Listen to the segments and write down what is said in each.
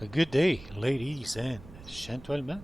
A good day, ladies and gentlemen.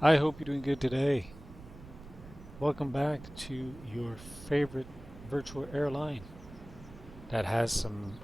I hope you're doing good today. Welcome back to your favorite virtual airline that has some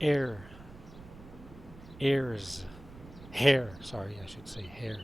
hair. Sorry, I should say hair.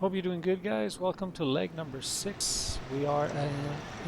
Hope you're doing good, guys. Welcome to leg number 6. We are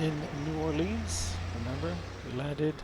in New Orleans. Remember, we landed.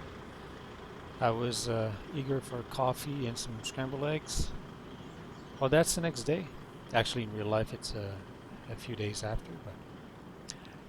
I was eager for coffee and some scrambled eggs. Well, that's the next day. Actually, in real life, it's a few days after, but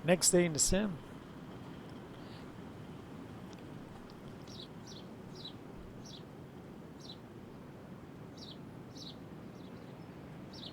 next day in the sim.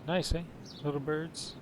Nice, eh? Little birds.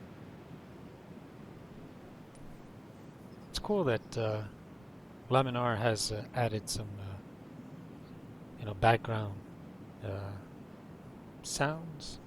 It's cool that Laminar has added some, background sounds.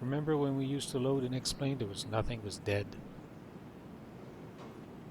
Remember when we used to load and explain, there was nothing, was dead.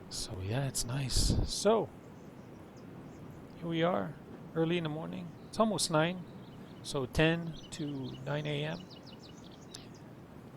So yeah, it's nice. So here we are, early in the morning. It's almost 9, so 10 to 9 a.m.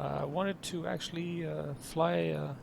I wanted to actually fly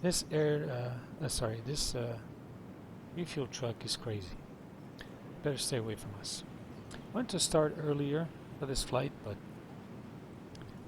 this refuel truck is crazy. Better stay away from us. I wanted to start earlier for this flight, but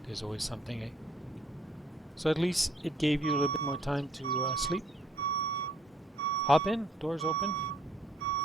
there's always something, eh? So at least it gave you a little bit more time to sleep. Hop in, doors open.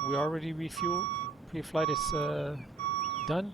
We already refueled. Pre-flight is done,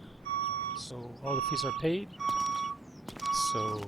so all the fees are paid. So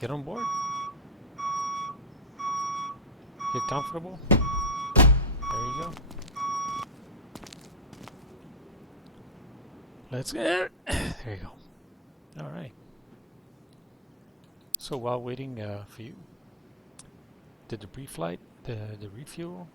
get on board. Get comfortable. There you go. Let's get there you go. All right. So while waiting for you, did the pre-flight, the refuel,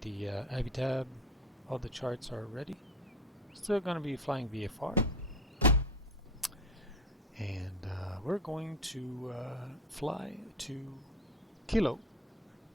the AviTab, all the charts are ready. Still going to be flying VFR, and we're going to fly to Kilo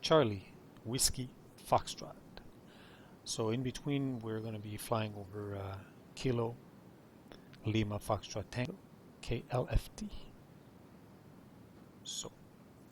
Charlie Whiskey Foxtrot. So in between, we're going to be flying over Kilo Lima Foxtrot Tango, KLFT. So,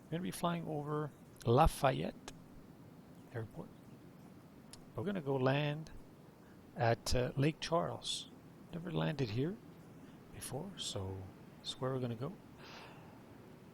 we're going to be flying over Lafayette Airport. We're going to go land at Lake Charles. Never landed here before, so this is where we're going to go.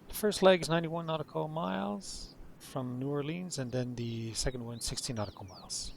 The first leg is 91 nautical miles from New Orleans, and then the second one 16 nautical miles.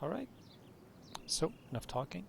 All right, so enough talking.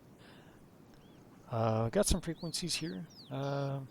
Got some frequencies here. I'm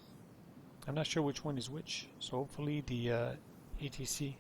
not sure which one is which, so hopefully the ATC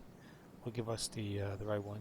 will give us the right one.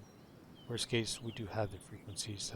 Worst case, we do have the frequencies,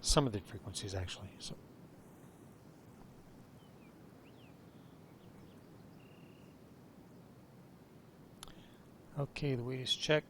some of the frequencies actually. So okay, the weight is checked.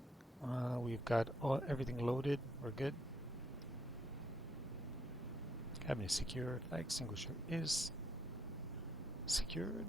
We've got everything loaded. We're good. Cabin is secured. Fire extinguisher is secured.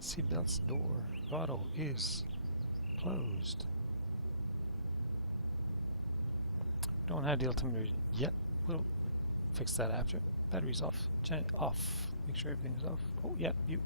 Seatbelts door throttle is closed. Don't have the altimeter yet. We'll fix that after. Battery's off. Off. Make sure everything's off. Oh, yeah, you.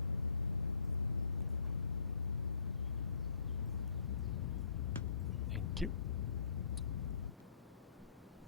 Thank you.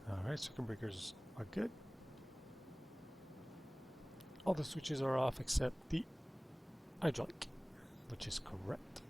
Alright, circuit breakers are good. All the switches are off except the hydraulic, which is correct.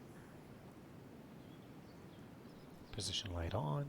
Position light on.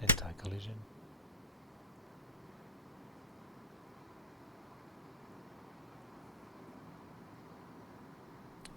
Anti-collision.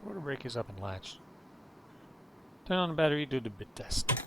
Rotor brake is up and latched. Turn on the battery, do the bit test.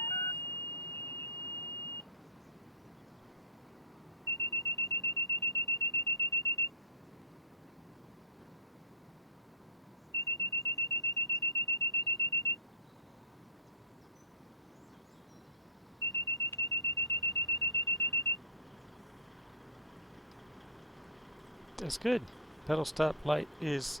That's good. Pedal stop light is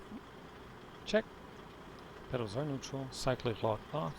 checked. Pedals are neutral. Cyclic lock off.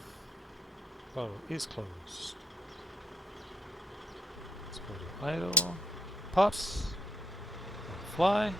Throttle is closed. Let's go to idle. Pops. Fly.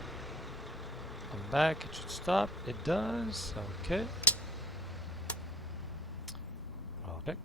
Come back. It should stop. It does. Okay. Okay.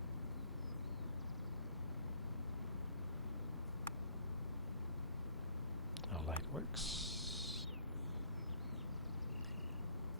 Our light works.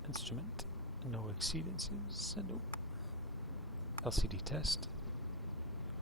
Instrument. No exceedances. Nope. LCD test.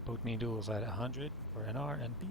Both needles at 100 for NR, NP.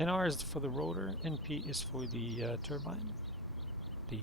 NR is for the rotor, NP is for the turbine, the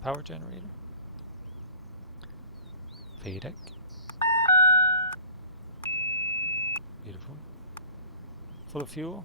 power generator. FADEC. Beautiful. Full of fuel.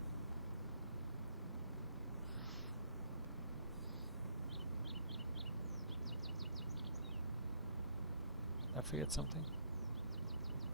I forget something?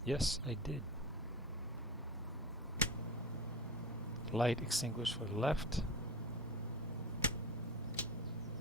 Yes, I did. Light extinguish for the left.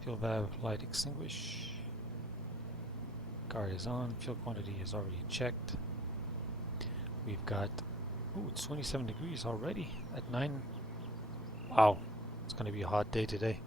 Fuel valve light extinguish. Guard is on. Fuel quantity is already checked. We've got, oh, it's 27 degrees already at 9. Wow, it's going to be a hot day today.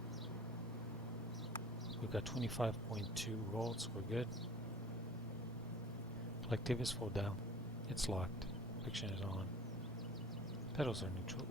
We've got 25.2 volts. We're good. Collective is full down. It's locked. Friction is on. Pedals are neutral.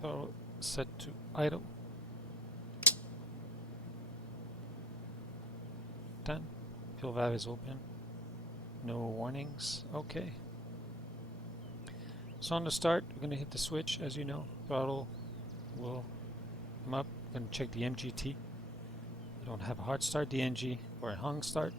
Pedal set to idle. Done. Fuel valve is open. No warnings. Okay. So on the start, we're going to hit the switch, as you know. Throttle will come up. We're going to check the MGT. We don't have a hard start DNG or a hung start.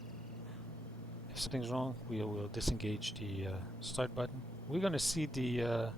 If something's wrong, we will disengage the start button. We're going to see the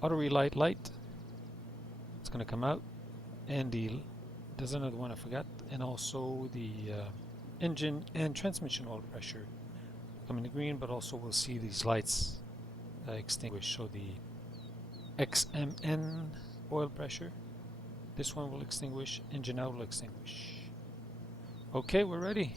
auto relight light. It's going to come out, and there's another one I forgot, and also the engine and transmission oil pressure coming to green, but also we'll see these lights extinguish. So the XMN oil pressure, this one will extinguish, engine out will extinguish. Okay, we're ready.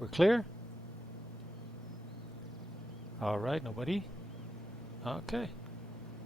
We're clear. Alright, nobody? Okay,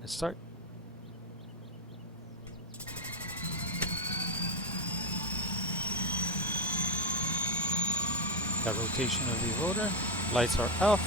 let's start. Got rotation of the rotor, lights are off.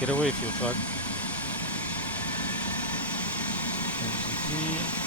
Get away, fuel truck. MGT.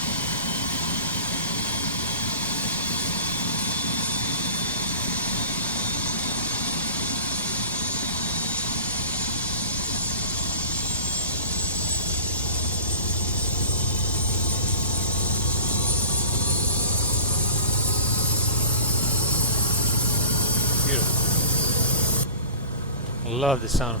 Love the sound.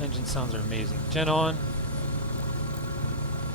Engine sounds are amazing. Gen on.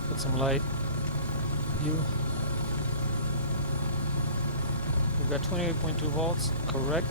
Put some light. View. We've got 28.2 volts. Correct.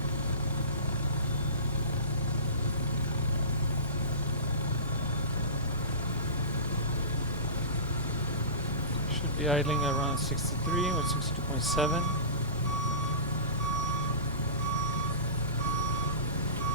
Should be idling around 63 or 62.7.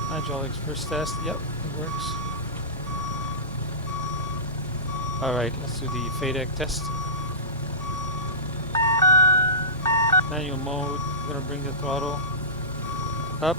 Hydraulics first test. Yep, it works. Alright, let's do the FADEC test. Manual mode. We're going to bring the throttle up.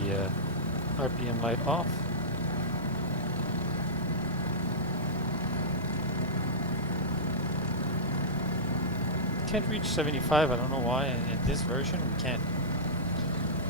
The RPM light off. Can't reach 75. I don't know why. In this version, we can't.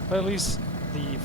But at least the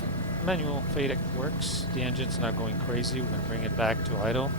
manual FADEC works. The engine's not going crazy. We're going to bring it back to idle.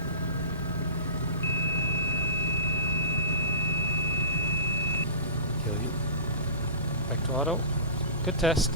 Kill you. Back to auto. Good test.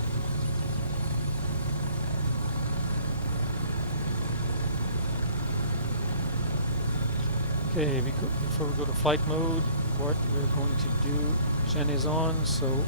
Okay, before we go to flight mode, what we're going to do, Jen is on, so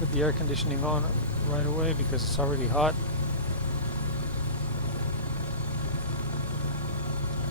put the air conditioning on right away because it's already hot.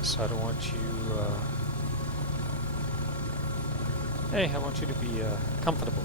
So I don't want you, hey, I want you to be comfortable.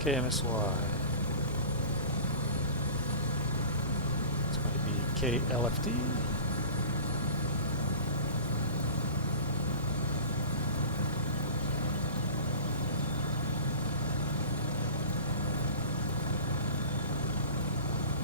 KMSY. It's going to be KLFT.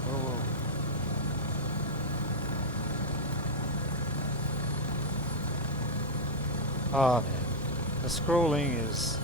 Whoa. Ah, man. The scrolling is...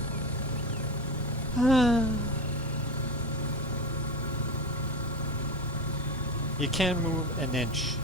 You can't move an inch.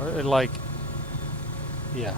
Or like... Yeah.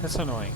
That's annoying.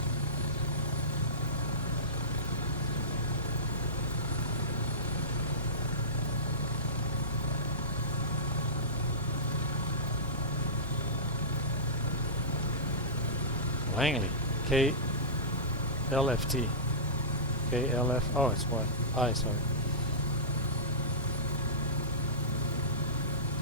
Langley. KLFT. KLF. Oh, it's what? I, sorry.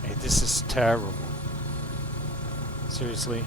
Hey, this is terrible. Seriously.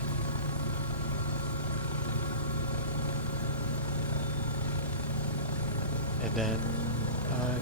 And then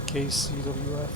KCWF.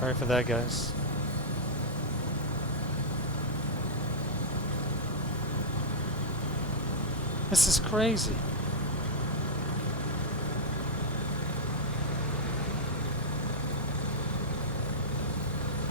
Sorry for that, guys. This is crazy.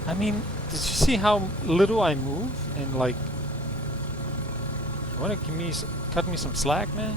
I mean, did you see how little I move? And like, you wanna give me cut me some slack, man?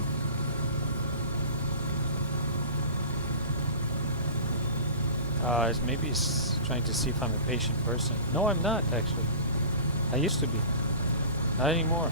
Maybe he's trying to see if I'm a patient person. No, I'm not, actually. I used to be. Not anymore.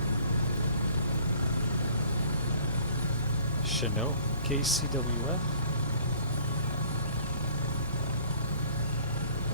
Chennault, KCWF.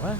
What?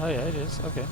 Oh yeah, it is. Okay.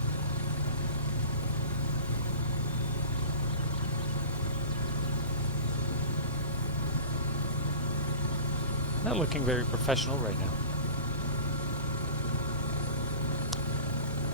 Not looking very professional right now.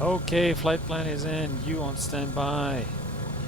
Okay, flight plan is in. You on standby.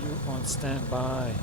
You on standby.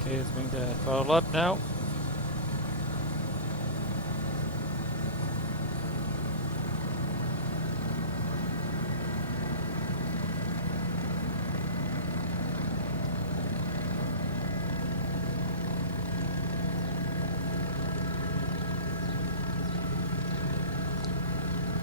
Okay, let's bring the throttle up now.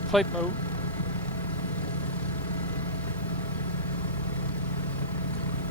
Flight mode.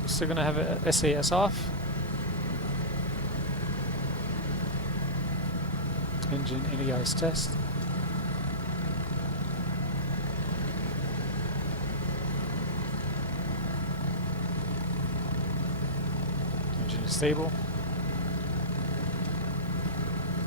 Still gonna have a SAS off. Engine ADI's test. Engine is stable.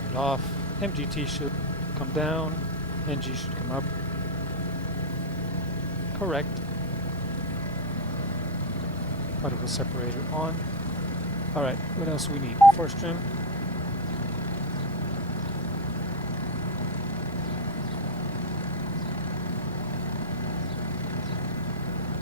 And off. MGT should come down. NG should come up. Correct. Particle separator on. Alright, what else we need? Force trim.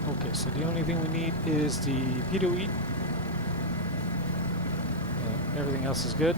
Okay, so the only thing we need is the pitot. Everything else is good.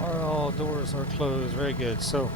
All doors are closed. Very good. So,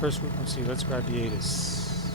first frequency, let's grab the ATIS.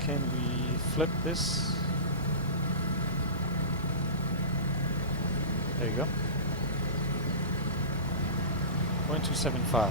Can we flip this? There you go. 1275.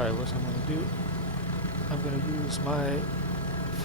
Alright, what I'm going to do, I'm going to use my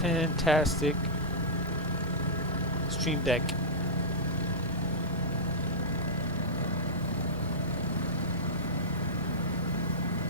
fantastic Stream Deck.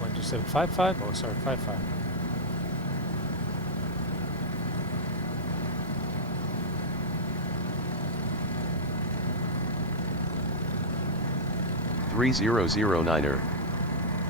One 2755. Oh, sorry, 55. .3009er.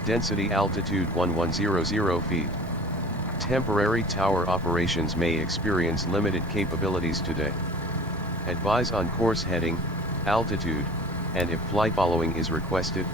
Density altitude 1100 feet. Temporary tower operations may experience limited capabilities today. Advise on course heading, altitude, and if flight following is requested.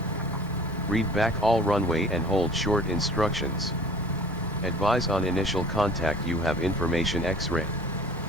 Read back all runway and hold short instructions. Advise on initial contact. You have information. X-ray.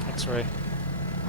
X-ray.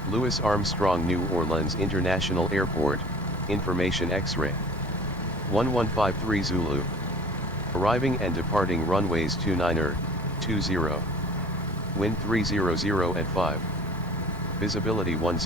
Louis Armstrong New Orleans International Airport, information X-ray. 1153 Zulu. Arriving and departing runways 29er, 20. Wind 300 at 5. Visibility 10.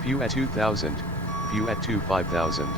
View at 2000, view at 5000.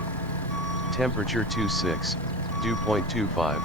Temperature 26, dew point 25.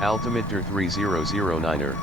Altimeter 3009er.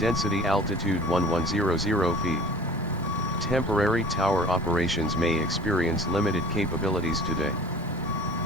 Density altitude 1100 feet. Temporary tower operations may experience limited capabilities today.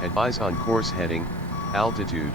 Advise on course heading, altitude,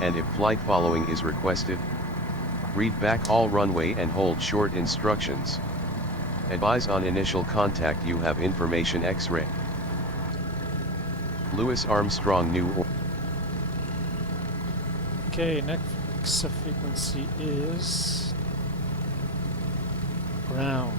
and if flight following is requested. Read back all runway and hold short instructions. Advise on initial contact. You have information. X-ray. Louis Armstrong New Orleans. Okay, next frequency is ground.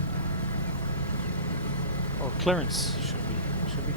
Or clearance should be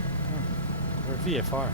or VFR.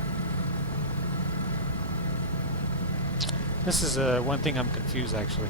This is one thing I'm confused actually.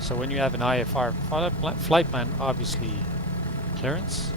So when you have an IFR flight plan, obviously clearance.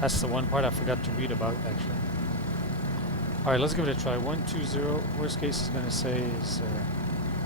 That's the one part I forgot to read about actually. Alright, let's give it a try. 120, worst case is going to say is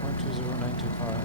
120925.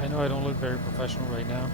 I know I don't look very professional right now.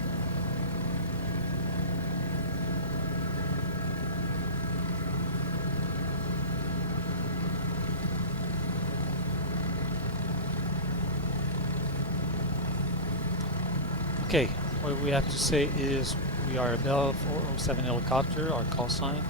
Okay, what we have to say is we are a Bell 407 helicopter, our call sign.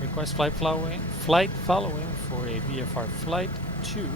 Request flight following for a VFR flight to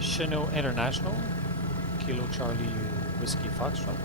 Chennault International, Kilo Charlie Whiskey Foxtrot.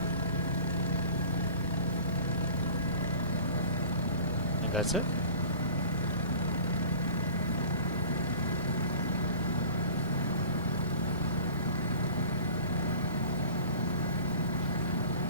And that's it.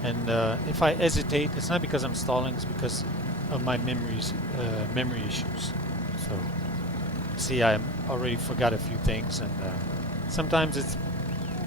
And if I hesitate, it's not because I'm stalling, it's because of my memory issues. So, see, I already forgot a few things, and sometimes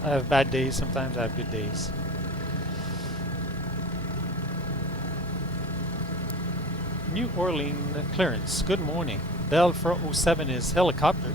I have bad days, sometimes I have good days. New Orleans clearance. Good morning. Bell 407 is helicopter.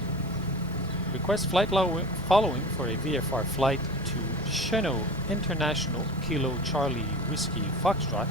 Request flight following for a VFR flight to Chennault International, Kilo Charlie Whiskey Foxtrot,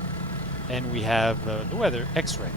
and we have the weather X-ray.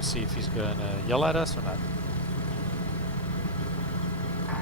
See if he's gonna yell at us or not.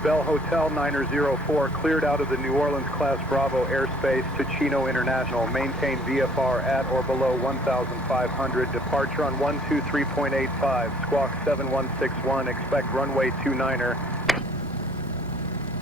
Bell Hotel 904 cleared out of the New Orleans Class Bravo airspace to Chennault International. Maintain VFR at or below 1,500. Departure on 123.85. Squawk 7161. Expect runway 29er.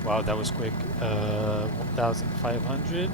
Wow, that was quick. 1,500.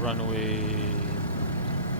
Runway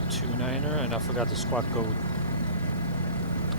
29er, and I forgot the squawk code.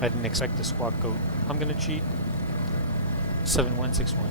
I didn't expect the squawk code. I'm gonna cheat. 7161.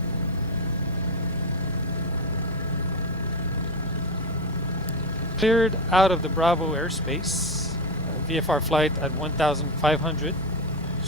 Cleared out of the Bravo airspace. VFR flight at 1,500.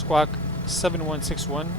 squawk 7161.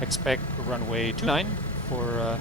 Expect runway 29 for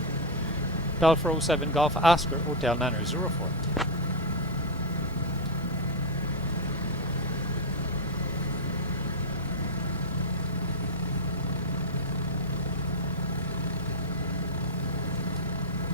Bell 407 Golf Oscar Hotel 904.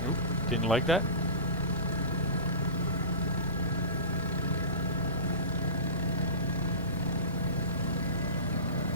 Nope, didn't like that.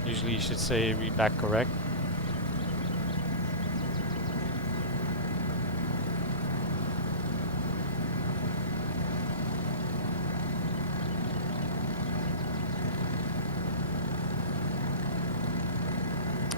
Usually you should say read back correct.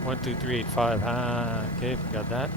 One, 2, 3, 8, 5. Ah, okay, forgot that.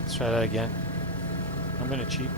Let's try that again. I'm gonna cheat.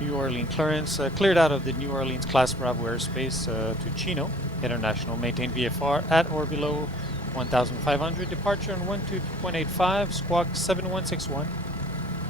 New Orleans clearance cleared out of the New Orleans Class Bravo airspace to Chennault International. Maintain VFR at or below 1,500. Departure on 12.85. Squawk 7161.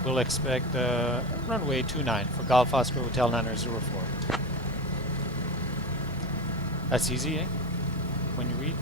We'll expect runway 29 for Golf Oscar Hotel 904. That's easy, eh? When you read.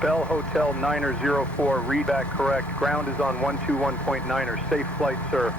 Bell Hotel 904, read back correct. Ground is on 121.9er. Safe flight, sir.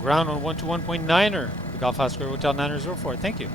Ground on 121.9er, the Golf Oscar Hotel 904. Thank you.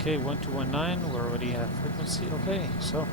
Okay, 1219, we're already at frequency. Okay, so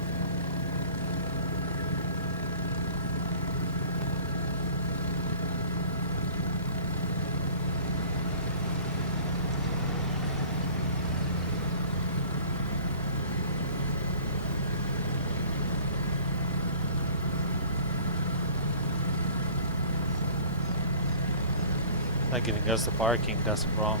not giving us the parking, that's wrong.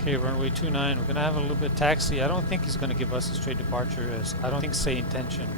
Okay, runway 29, we're gonna have a little bit of taxi. I don't think he's gonna give us a straight departure, as I don't think say intention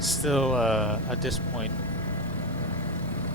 still at this point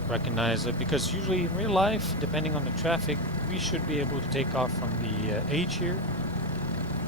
recognize it, because usually in real life, depending on the traffic, we should be able to take off from the H here.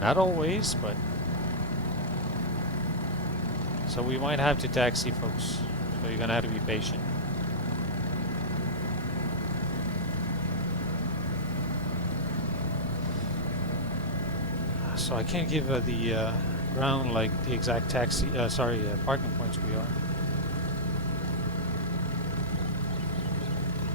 Not always, but so we might have to taxi, folks. So you're gonna have to be patient. So I can't give the ground like the exact taxi, parking points we are.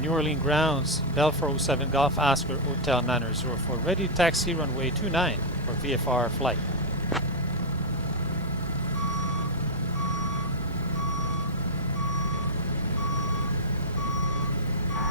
New Orleans grounds, Bell 407 Golf Oscar Hotel 904. Ready to taxi runway 29 for VFR flight.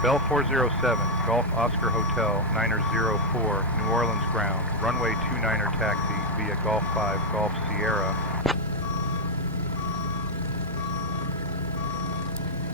Bell 407, Golf Oscar Hotel 904, New Orleans ground. Runway 29er taxi via Golf 5, Golf Sierra.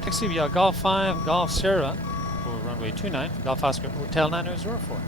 Taxi via Golf 5, Golf Sierra for runway 29, Golf Oscar Hotel 904.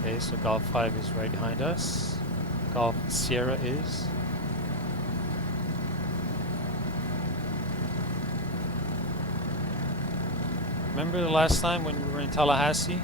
Okay, so Golf 5 is right behind us. Golf Sierra is. Remember the last time when we were in Tallahassee?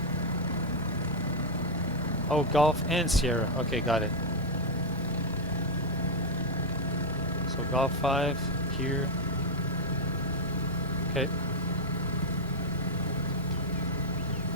Oh, Golf and Sierra. Okay, got it. So Golf 5 here. Okay.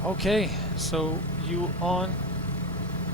Okay, so you on.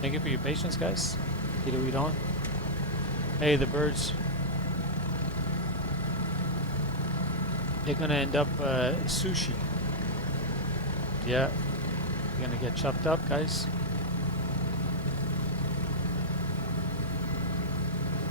Thank you for your patience, guys. Get a read on. Hey, the birds. They're gonna end up sushi. Yeah, you're gonna get chopped up, guys.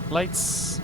Lights.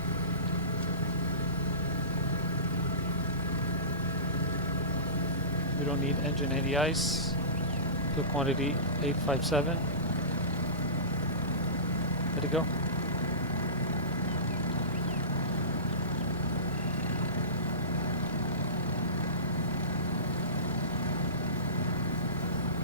We don't need engine anti-ice. Fuel quantity 857. Let it go.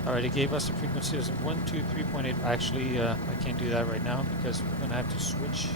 Alright, it gave us a frequency of 123.8. Actually, I can't do that right now because we're going to have to switch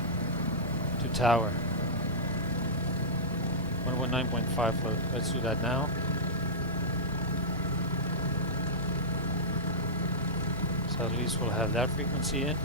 to tower. 119.5 float. Let's do that now. So at least we'll have that frequency in.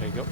There you go.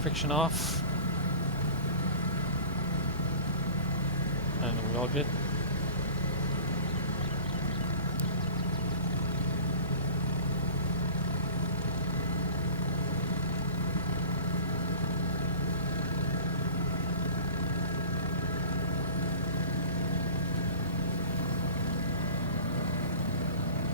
Friction off. And we're all good.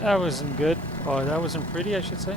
That wasn't good. Oh, that wasn't pretty, I should say.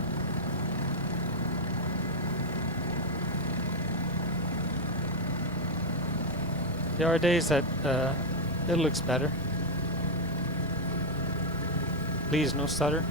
There are days that it looks better. Please, no stutter.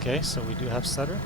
Okay, so we do have stutter.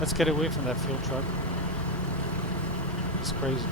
Let's get away from that fuel truck. It's crazy.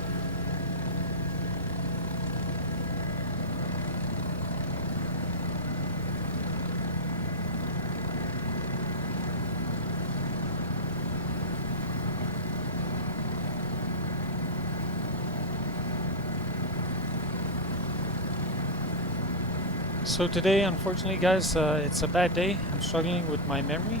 So today, unfortunately, guys, it's a bad day. I'm struggling with my memory.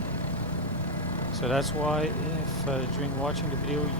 So that's why if during watching the video you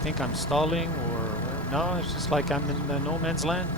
think I'm stalling or no, it's just like I'm in no man's land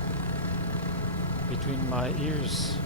between my ears.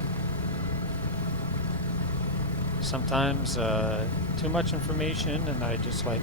Sometimes too much information and I just like...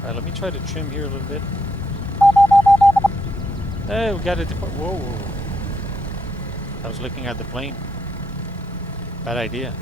Alright, let me try to trim here a little bit. Hey, we got a depart. Whoa, whoa. I was looking at the plane. Bad idea.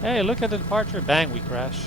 Hey, look at the departure. Bang, we crash.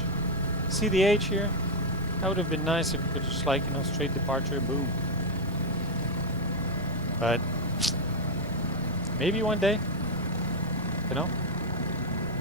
See the H here? That would have been nice if we could just like, you know, straight departure, boom. But maybe one day, you know.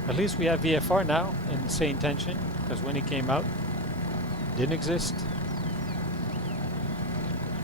At least we have VFR now in say intention, because when it came out, it didn't exist.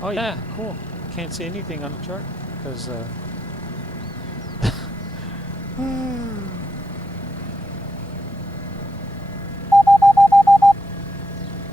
Oh yeah, cool. Can't see anything on the chart because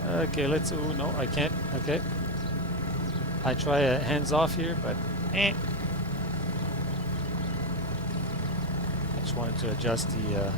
okay, let's... Oh no, I can't. Okay, I try hands off here, but I just wanted to adjust the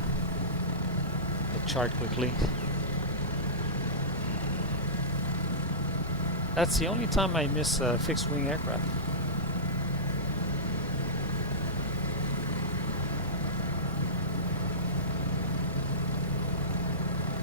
chart quickly. That's the only time I miss fixed wing aircraft.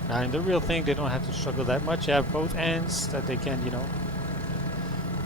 Now in the real thing they don't have to struggle that much. You have both ends that they can, you know,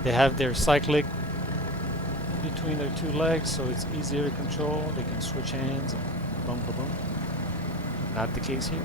they have their cyclic between their two legs, so it's easier to control. They can switch hands and boom, boom, boom. Not the case here.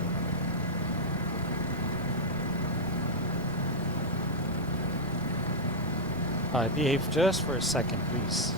Alright, behave just for a second, please.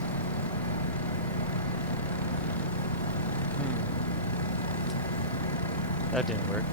That didn't work.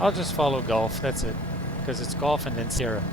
I'll just follow Golf, that's it. Because it's Golf and then Sierra.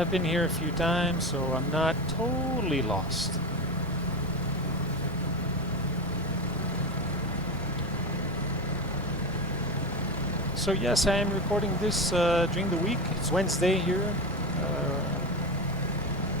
I've been here a few times, so I'm not totally lost. So yes, I am recording this during the week. It's Wednesday here,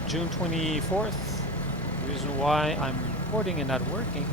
June 24th. The reason why I'm recording and not working,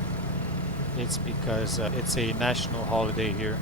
it's because it's a national holiday here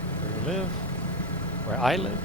where I live.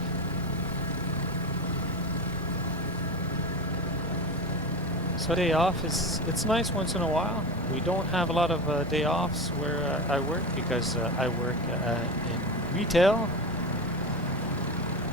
So day off it's nice once in a while. We don't have a lot of day offs where I work because I work in retail,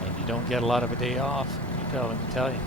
and you don't get a lot of a day off in retail. Let me tell you,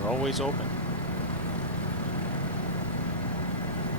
we're always open.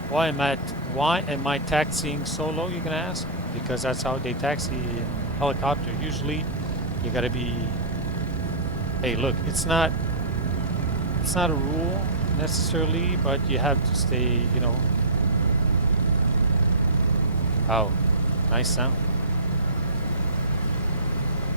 Why am I taxiing solo? You can ask. Because that's how they taxi in helicopter. Usually, you gotta be. Hey, look, it's not a rule necessarily, but you have to stay, you know. Oh, nice sound.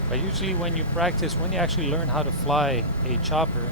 But usually when you practice, when you actually learn how to fly a chopper,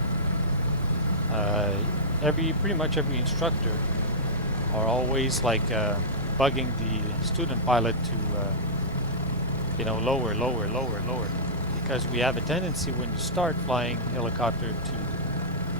pretty much every instructor are always like bugging the student pilot to, you know, lower, lower, lower, lower. Because we have a tendency when you start flying helicopter to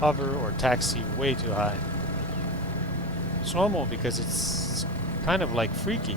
hover or taxi way too high. It's normal because it's kind of like freaky.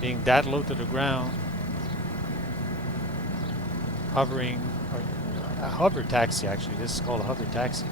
Being that low to the ground, hovering, or a hover taxi actually, this is called a hover taxi.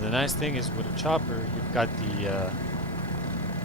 The nice thing is with a chopper, you've got the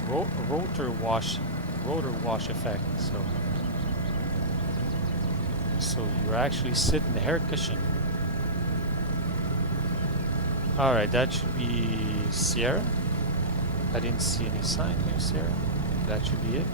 rotor wash effect. So you actually sit in the air cushion. All right, that should be Sierra. I didn't see any sign here, Sierra. That should be it.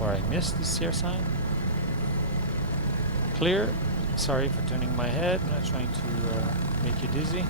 Or I missed the Sierra sign. Clear. Sorry for turning my head. I'm not trying to make you dizzy.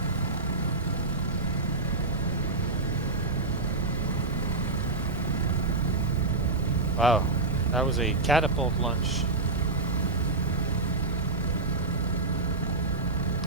Wow, that was a catapult launch.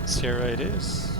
Sierra it is.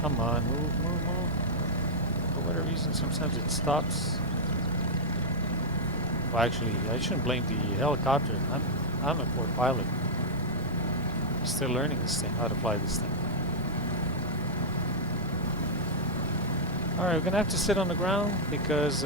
Come on, move, move, move. For whatever reason, sometimes it stops. Well, actually, I shouldn't blame the helicopter. I'm a poor pilot. I'm still learning this thing, how to fly this thing. Alright, we're going to have to sit on the ground because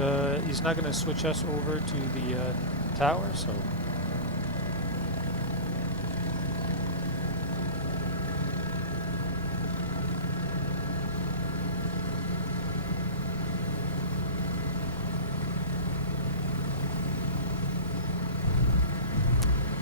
he's not going to switch us over to the tower, so...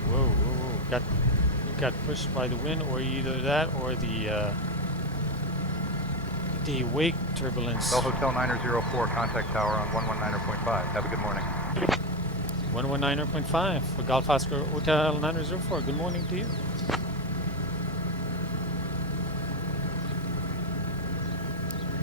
Whoa, whoa, whoa. Got pushed by the wind, or either that or the wake turbulence. Bell Hotel 904, contact tower on 119.5. Have a good morning. 119.5 for Golf Oscar Hotel 904. Good morning to you.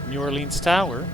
New Orleans Tower,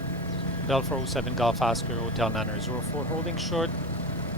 Bell 407 Golf Oscar Hotel 904, holding short,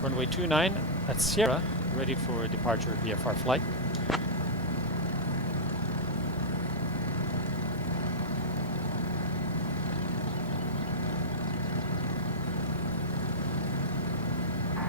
runway 29 at Sierra, ready for departure VFR flight.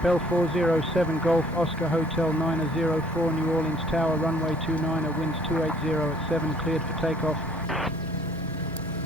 Bell 407 Golf Oscar Hotel 904 New Orleans Tower, runway 29, winds 280 at 7, cleared for takeoff.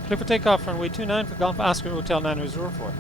Clear for takeoff, runway 29 for Golf Oscar Hotel 904.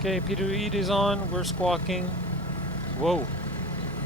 Okay, Peter Reed is on, we're squawking. Whoa.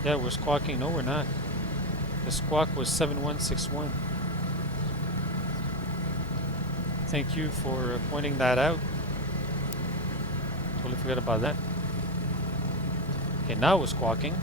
Yeah, we're squawking. No, we're not. The squawk was 7161. Thank you for pointing that out. Totally forgot about that. Okay, now we're squawking.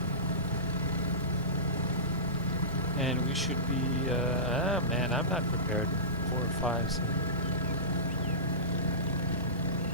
And we should be, man, I'm not prepared. 4 or 5. So.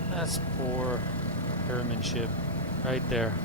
That's poor airmanship right there.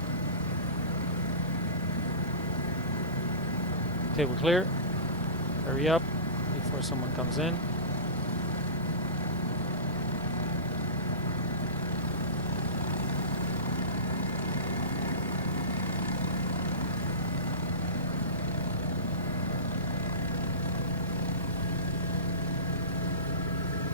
Okay, we're clear. Hurry up before someone comes in.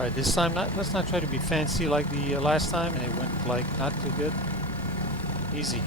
Alright, this time let's not try to be fancy like the last time, and it went like not too good. Easy.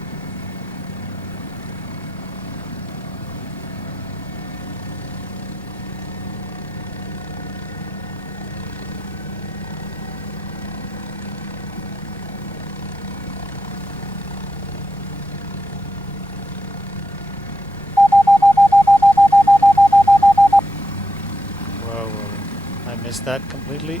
Missed that completely.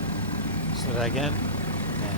So that again. Nah.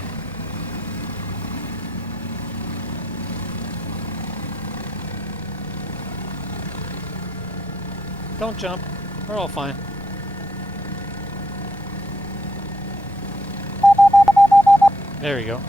Don't jump. We're all fine. There we go.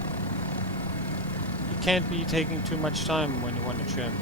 You can't be taking too much time when you want to trim,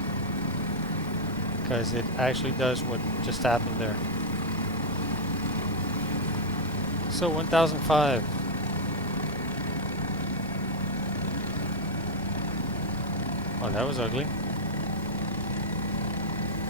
because it actually does what just happened there. So 1005. Oh, that was ugly.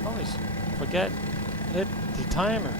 Always forget hit the timer.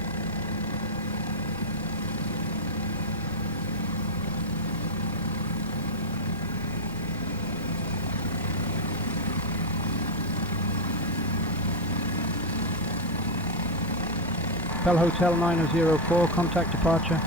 Bell Hotel 904, contact departure.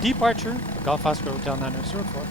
Departure for Golf Oscar Hotel 904.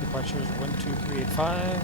Departure is 12385.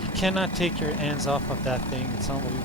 You cannot take your hands off of that thing. It's unbelievable.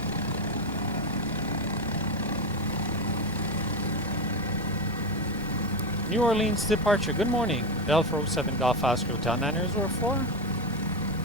New Orleans departure. Good morning. Bell 407 Golf Oscar Hotel 904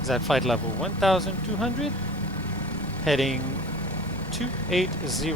is at flight level 1200, heading 280.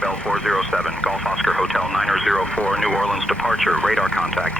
Bell 407 Golf Oscar Hotel 904 New Orleans departure. Radar contact.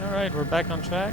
All right, we're back on track.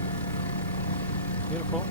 Beautiful.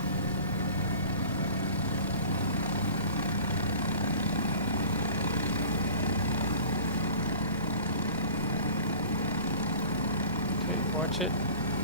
Okay, watch it.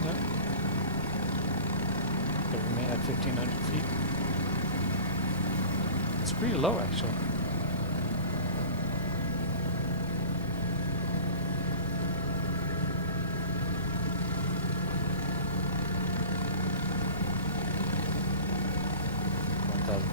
Yep. But we remain at 1,500 feet. It's pretty low, actually.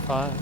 Five.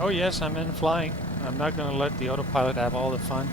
Oh yes, I'm in flying. I'm not going to let the autopilot have all the fun.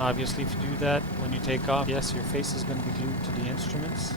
Obviously, if you do that when you take off, yes, your face is going to be glued to the instruments.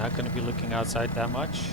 Not going to be looking outside that much.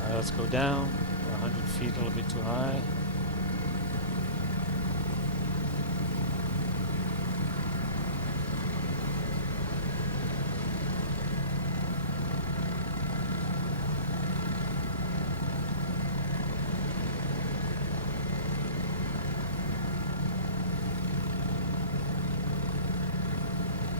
Alright, let's go down. 100 feet, a little bit too high.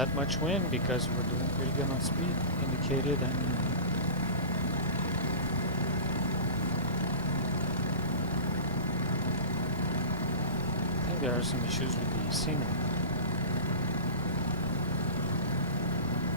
that much wind because we're doing pretty good on speed indicated, and I think there are some issues with the scenery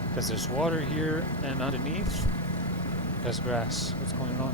because there's water here and underneath there's grass. What's going on?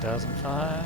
$1,005.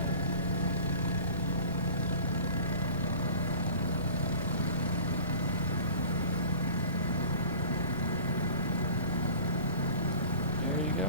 There you go.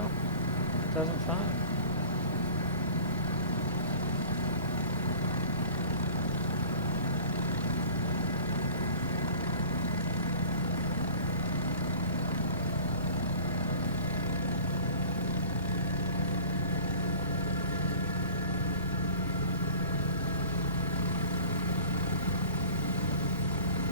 1,005.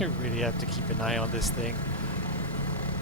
You really have to keep an eye on this thing.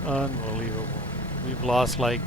Unbelievable. We've lost like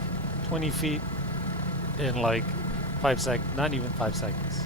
20 feet in like 5 seconds, not even 5 seconds.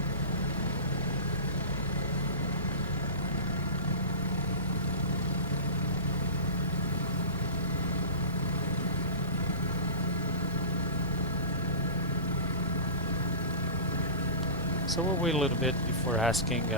So we'll wait a little bit before asking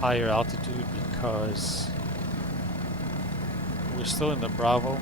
higher altitude because we're still in the Bravo.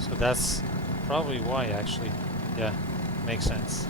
So that's probably why, actually. Yeah, makes sense.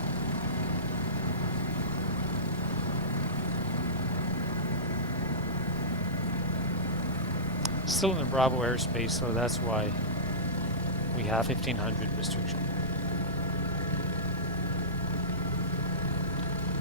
Still in the Bravo airspace, so that's why we have 1500 restriction.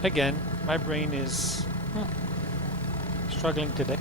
Again, my brain is struggling today.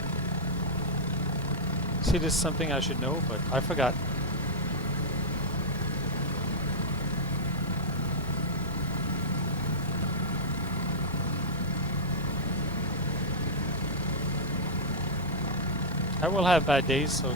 See, this is something I should know, but I forgot. I will have bad days, so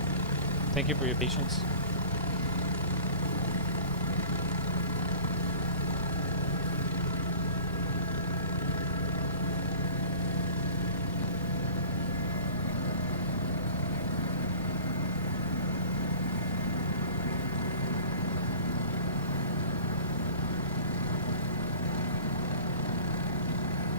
thank you for your patience.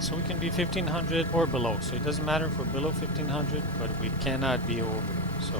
So we can be 1500 or below. So it doesn't matter if we're below 1500, but we cannot be over. So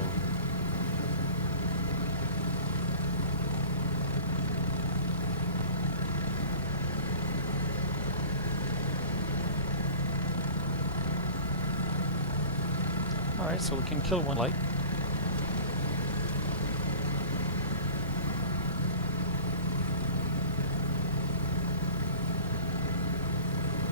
all right, so we can kill one light.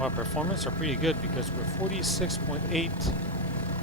Our performance are pretty good because we're 46.8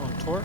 on torque,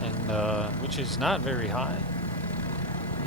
and which is not very high.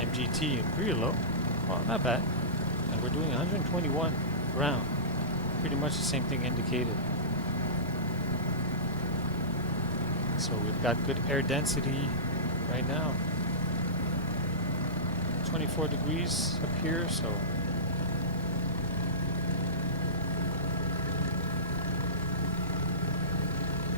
MGT pretty low, well, not bad, and we're doing 121 ground, pretty much the same thing indicated. So we've got good air density right now. 24 degrees up here, so.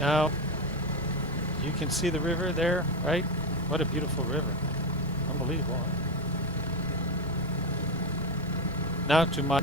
Now, You can see the river there, right? What a beautiful river. Unbelievable. Huh? Now to my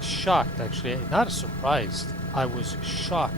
shocked, actually, not surprised, I was shocked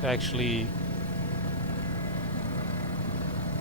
to actually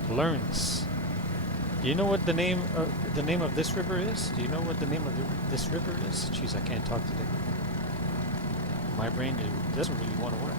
learn this. Do you know what the name of this river is? Do you know what the name of this river is? Jeez, I can't talk today. My brain doesn't really want to work.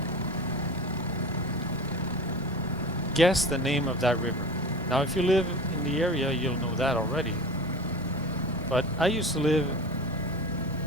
Guess the name of that river. Now, if you live in the area, you'll know that already. But I used to live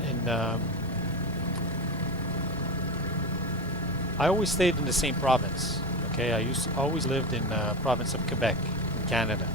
in... I always stayed in the same province. Okay, I always lived in province of Quebec, in Canada.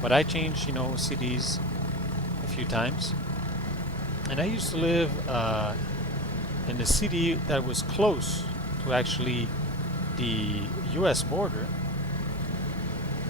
But I changed, you know, cities a few times. And I used to live in a city that was close to actually the US border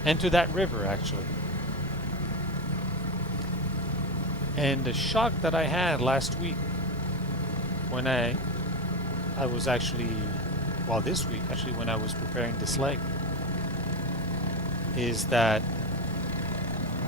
and to that river, actually. And the shock that I had last week when I was actually, well, this week actually, when I was preparing this leg, is that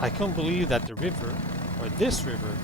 I couldn't believe that the river, or this river,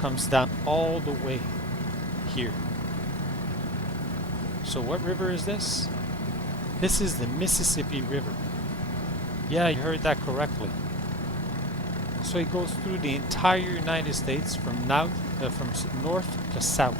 comes down all the way here. So what river is this? This is the Mississippi River. Yeah, you heard that correctly. So it goes through the entire United States from north to south,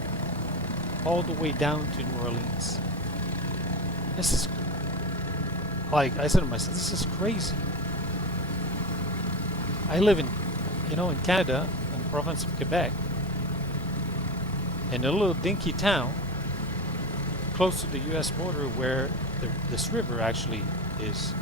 all the way down to New Orleans. This is, like I said to myself, this is crazy. I live in, in Canada, in the province of Quebec, in a little dinky town close to the US border where this river actually is,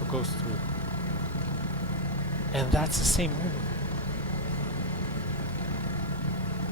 or goes through. And that's the same river.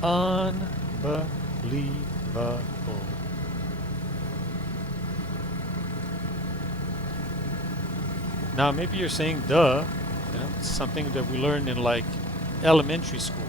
Unbelievable. Now maybe you're saying, duh, it's something that we learned in like elementary school.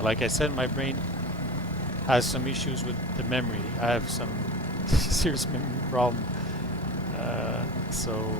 Like I said, my brain has some issues with the memory. I have some serious memory problem. So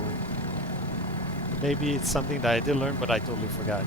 maybe it's something that I did learn, but I totally forgot.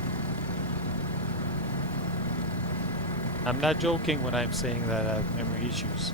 I'm not joking when I'm saying that I have memory issues.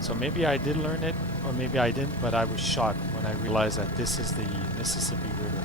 So maybe I did learn it, or maybe I didn't, but I was shocked when I realized that this is the Mississippi River.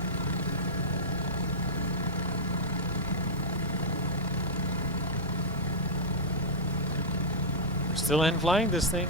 We're still in flying this thing.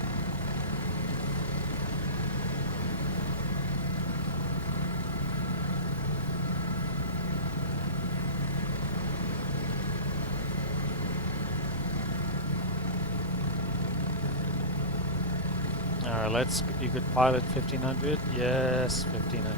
Let's be good pilot. 1500. Yes, 1500.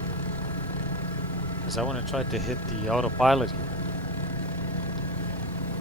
Because I want to try to hit the autopilot here.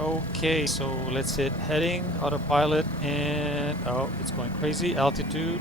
Okay, so let's hit heading, autopilot, and oh, it's going crazy. Altitude.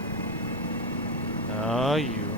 Oh, you.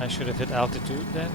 I should have hit altitude then.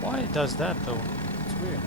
Why it does that though? It's weird.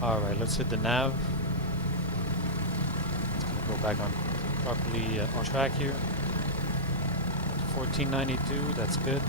Alright, let's hit the nav. Go back on properly on track here. 1492, that's good.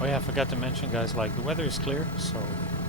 Oh yeah, I forgot to mention, guys, like the weather is clear, so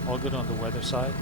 all good on the weather side.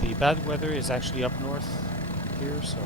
The bad weather is actually up north here, so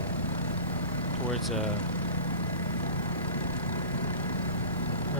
towards where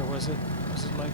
was it? Was it like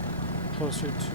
closer to?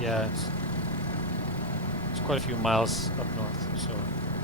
Yeah, it's quite a few miles up north, so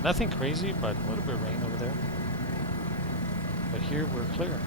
nothing crazy, but a little bit of rain over there. But here we're clear.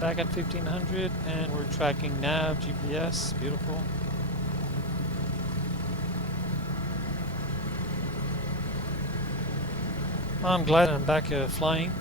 Back at 1500, and we're tracking nav, GPS, beautiful. I'm glad I'm back flying.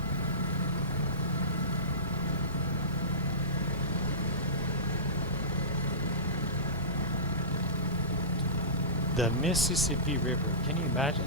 The Mississippi River. Can you imagine?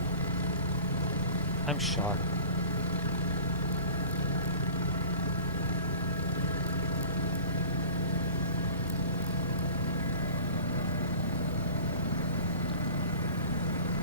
I'm shocked.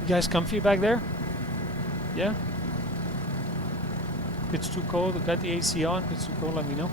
You guys comfy back there? Yeah? If it's too cold, got the AC on. If it's too cold, let me know.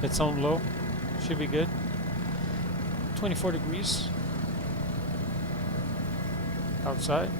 It's on low. Should be good. 24 degrees outside.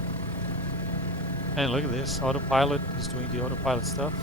And look at this. Autopilot is doing the autopilot stuff.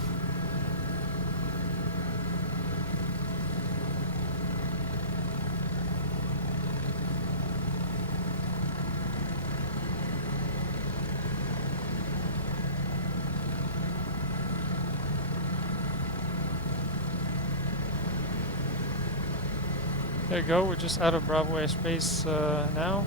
There you go, we're just out of Bravo airspace now.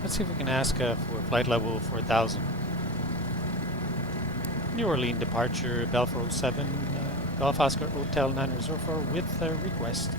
Let's see if we can ask for flight level 4000. New Orleans departure, Bell 407, Golf Oscar Hotel 904 with a request.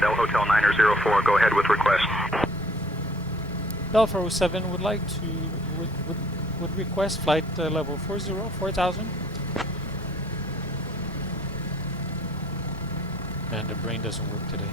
Bell Hotel 904, go ahead with request. Bell 407 would like to would request flight level 4000. And the brain doesn't work today.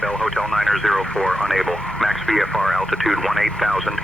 Bell Hotel 904, unable. Max VFR altitude 18,000.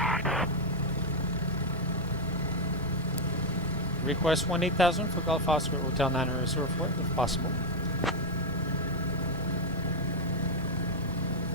Request 18,000 for Golf Oscar Hotel 904 if possible.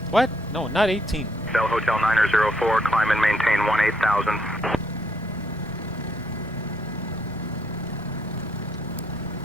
What? No, not 18. Bell Hotel 904, climb and maintain 18,000.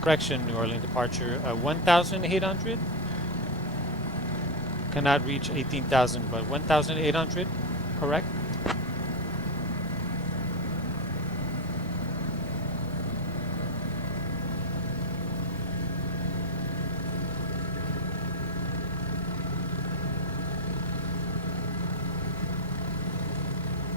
Correction, New Orleans departure 1,800. Cannot reach 18,000, but 1,800, correct?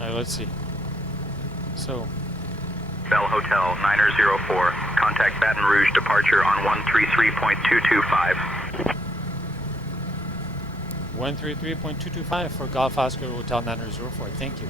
Alright, let's see. So, Bell Hotel 904, contact Baton Rouge departure on 133.225. 133.225 for Golf Oscar Hotel 904. Thank you.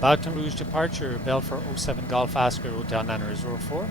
Baton Rouge departure, Bell 407 Golf Oscar Hotel 904.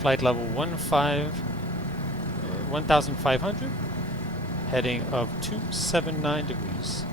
Flight level 1,500. Heading of 279 degrees.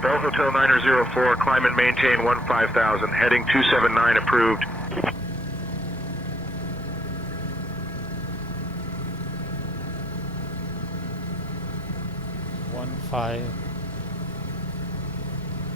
Bell Hotel 904, climb and maintain 15,000, heading 279 approved.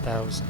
$15,000.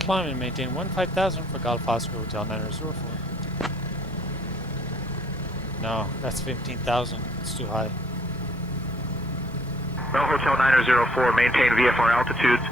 Climb and maintain 15,000 for Golf Oscar Hotel 904. No, that's 15,000. It's too high. Bell Hotel 904, maintain VFR altitudes.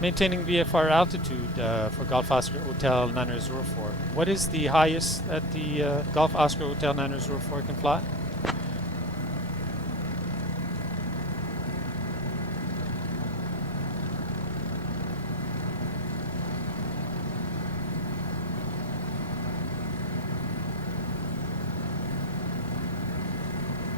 Maintaining VFR altitude for Golf Oscar Hotel 904. What is the highest that the Golf Oscar Hotel 904 can fly?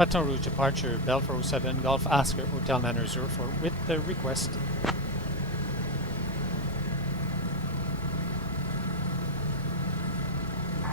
Baton Rouge departure, Bell 407, Golf Oscar, Hotel 904 with the request.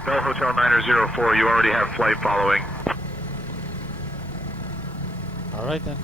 Bell Hotel 904, you already have flight following. Alright then.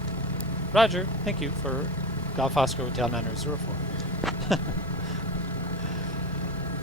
Roger, thank you for Golf Oscar Hotel 904.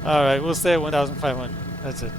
Alright, we'll stay at 1,500. That's it.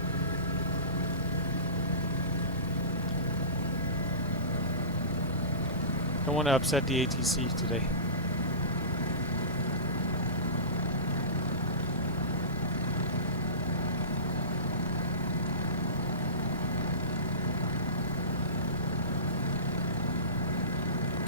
Don't want to upset the ATC today.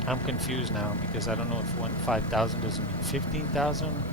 I'm confused now because I don't know if 5,000 doesn't mean 15,000.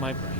My brain.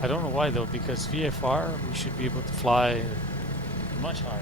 I don't know why though, because VFR we should be able to fly much higher.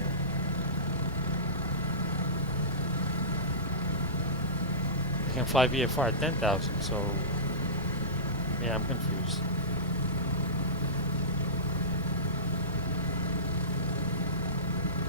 You can fly VFR at 10,000, so yeah, I'm confused.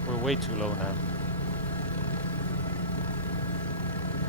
We're way too low now.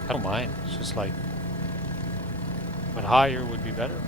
I don't mind, it's just like, but higher would be better.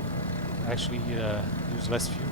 Actually use less fuel.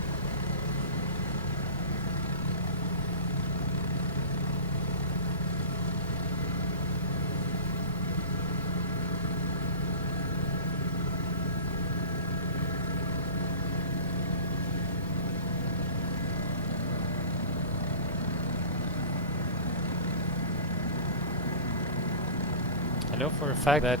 I know for a fact that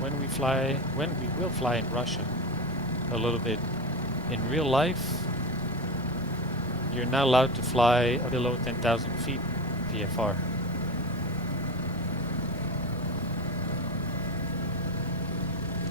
when we will fly in Russia a little bit, in real life, you're not allowed to fly below 10,000 feet VFR.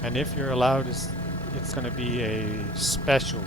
And if you're allowed, it's going to be a special.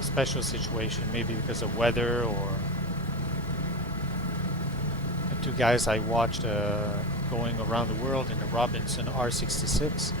Special situation, maybe because of weather or the two guys I watched going around the world in a Robinson R66.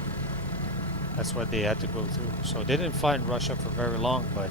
That's what they had to go through. So they didn't fly in Russia for very long, but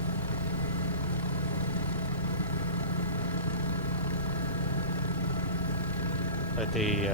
they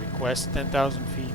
request 10,000 feet.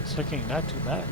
It's looking not too bad.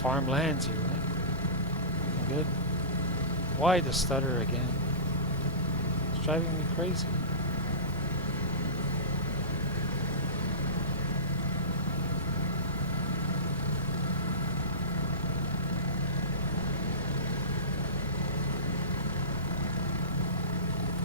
farmlands here, right? Good. Why the stutter again? It's driving me crazy.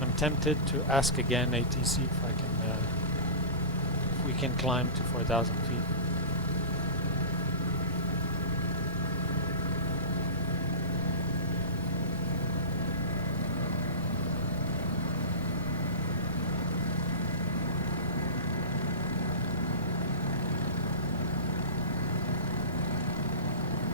I'm tempted to ask again ATC if I can, if we can climb to 4,000 feet.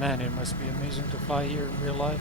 Man, it must be amazing to fly here in real life.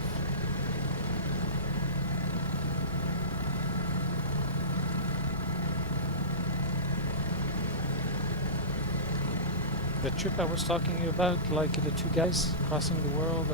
The trip I was talking about, like the two guys crossing the world,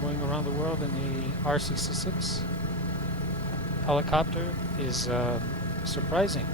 going around the world in the R66 helicopter, is surprising.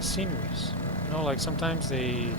Sceneries. You know, like sometimes they...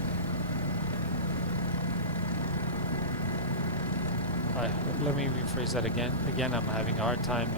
let me rephrase that again. Again, I'm having a hard time.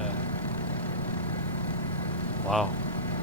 Wow,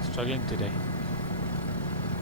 struggling today.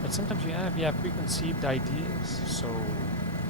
But sometimes you have preconceived ideas. So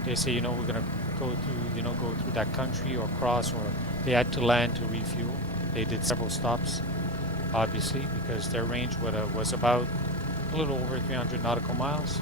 they say, you know, we're gonna go through, you know, go through that country or cross, or they had to land to refuel. They did several stops, obviously, because their range was about a little over 300 nautical miles.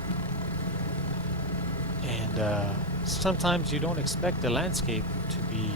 And sometimes you don't expect the landscape to be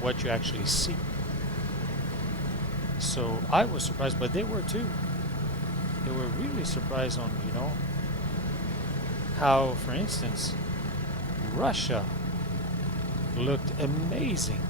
what you actually see. So I was surprised, but they were too. They were really surprised on, you know, how, for instance, Russia looked amazing.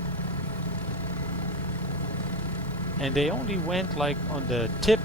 And they only went like on the tip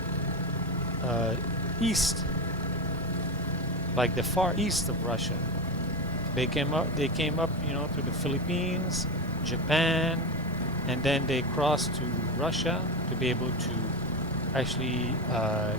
east, like the far east of Russia. They came up, you know, through the Philippines, Japan, and then they crossed to Russia to be able to actually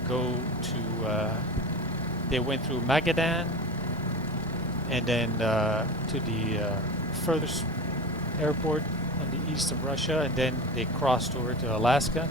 go to, they went through Magadan, and then to the furthest airport on the east of Russia, and then they crossed over to Alaska.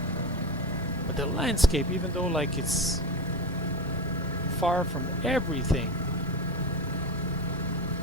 But the landscape, even though like it's far from everything,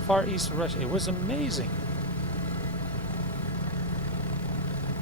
far east of Russia, it was amazing.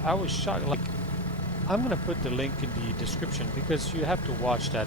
I was shocked. Like, I'm gonna put the link in the description because you have to watch that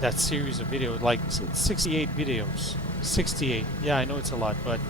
that series of videos. Like, it's 68 videos. 68. Yeah, I know it's a lot, but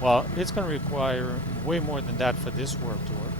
well, it's gonna require way more than that for this world tour.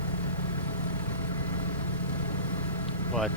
But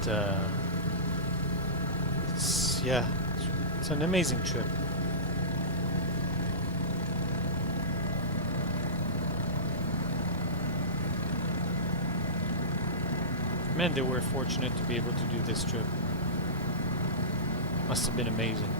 it's an amazing trip. Man, they were fortunate to be able to do this trip. Must have been amazing.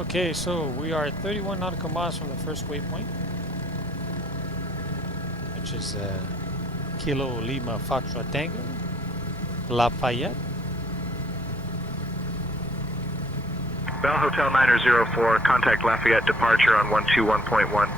Okay, so we are 31 nautical miles from the first waypoint, which is Kilo Lima Foxtrot Tango, Lafayette. Bell Hotel 904, contact Lafayette departure on 121.1.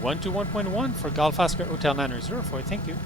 121.1 for Golf Oscar Hotel 904, thank you.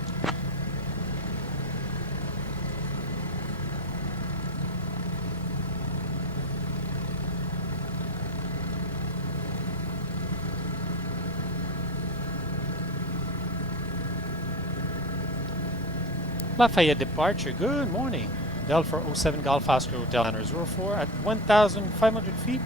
Lafayette departure, good morning. Delta 07 Golf Oscar Hotel 904 at 1,500 feet,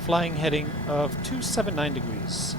flying heading of 279 degrees.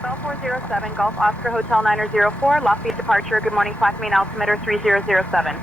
Bell 407 Golf Oscar Hotel 904, Lafayette departure, good morning, flag main altimeter 3007.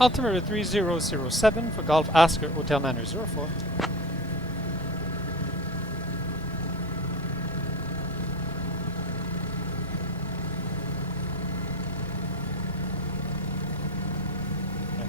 Altimeter 3007 for Golf Oscar Hotel 904.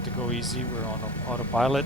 To go easy, we're on autopilot.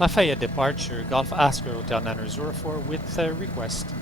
Lafayette departure, Golf Oscar Hotel 904 with request.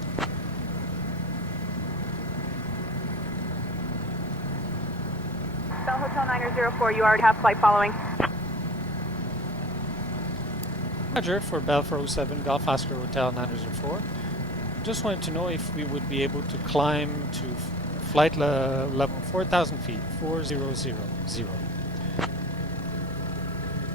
Bell Hotel 904, you already have flight following. Roger for Bell 407 Golf Oscar Hotel 904. Just wanted to know if we would be able to climb to flight level 4,000 feet, 4000.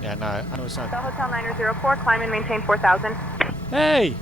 Yeah, no, I know it's not. Bell Hotel 904, climb and maintain 4,000. Hey!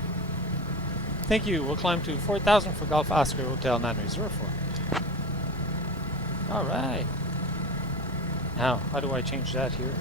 Thank you. We'll climb to 4,000 for Golf Oscar Hotel 904. All right. Now, how do I change that here?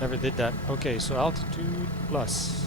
Never did that. Okay, so altitude plus.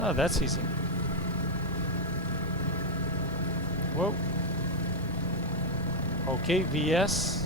Oh, that's easy. Whoa. Okay, VS.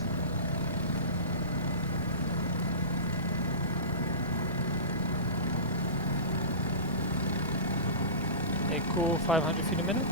A cool 500 feet a minute.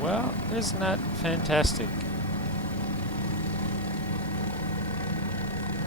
Well, isn't that fantastic?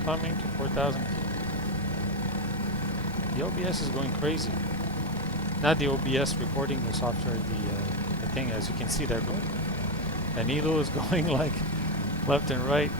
Climbing to 4,000 feet. The OBS is going crazy. Not the OBS recording the software, the thing, as you can see there. And Intl is going like left and right.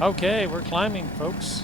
Okay, we're climbing, folks.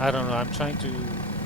I don't know, I'm trying to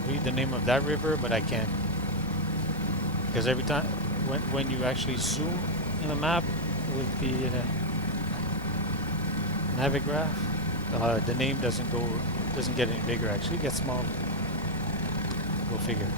read the name of that river, but I can't. Because every time, when you actually zoom in the map with the Navigraph, the name doesn't get any bigger. Actually, it gets smaller. Go figure.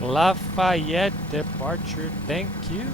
Lafayette departure, thank you.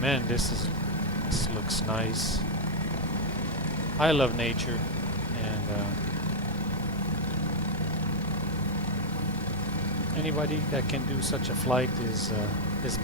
Man, this looks nice. I love nature, and anybody that can do such a flight is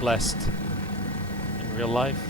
blessed in real life.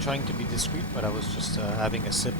Trying to be discreet, but I was just having a sip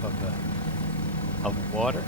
of water.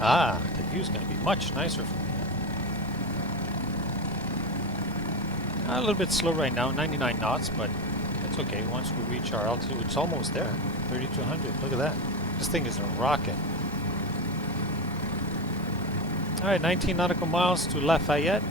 Ah, the view's going to be much nicer from here. A little bit slow right now, 99 knots, but it's okay. Once we reach our altitude, it's almost there, 3,200. Look at that. This thing is a rocket. All right, 19 nautical miles to Lafayette.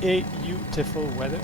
Beautiful weather.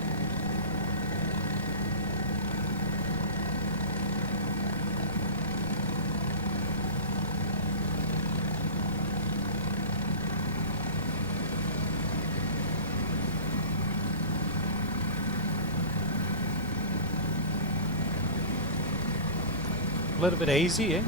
A little bit hazy, eh?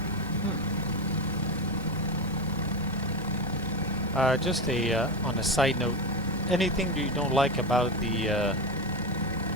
Just on a side note, anything you don't like about the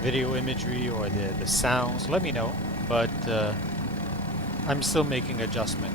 video imagery or the sounds, let me know. But I'm still making adjustment.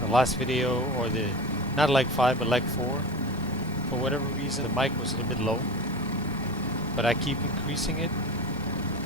The last video, or the not leg 5 but leg 4, for whatever reason the mic was a little bit low, but I keep increasing it,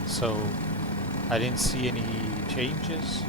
so I didn't see any changes.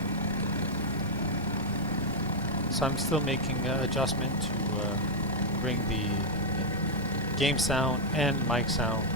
So I'm still making adjustment to bring the game sound and mic sound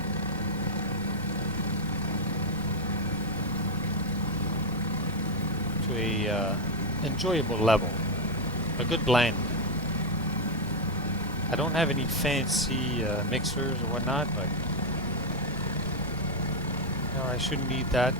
to a enjoyable level, a good blend. I don't have any fancy mixers or whatnot, but no, I shouldn't need that.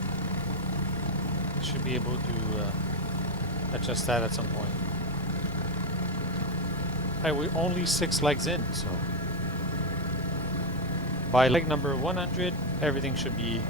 I should be able to adjust that at some point. Alright, we're only 6 legs in, so by leg number 100, everything should be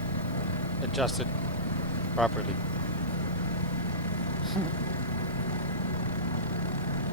adjusted properly.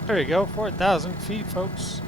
There you go, 4,000 feet, folks.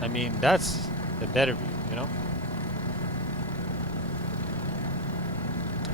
I mean, that's the better view, you know?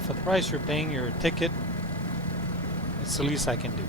For the price you're paying your ticket, it's the least I can do.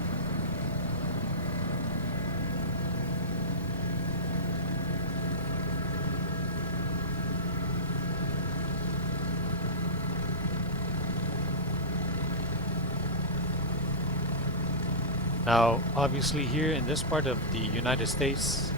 Now, obviously here in this part of the United States,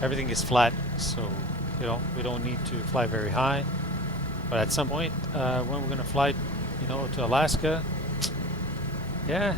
everything is flat, so you know we don't need to fly very high. But at some point, when we're going to fly, you know, to Alaska, yeah,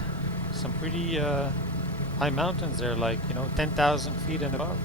some pretty high mountains there, like 10,000 feet and above.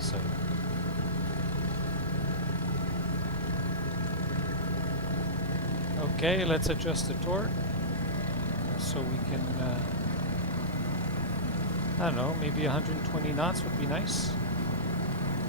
So okay, let's adjust the torque so we can. I don't know, maybe 120 knots would be nice.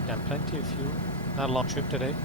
Got plenty of fuel. Not a long trip today.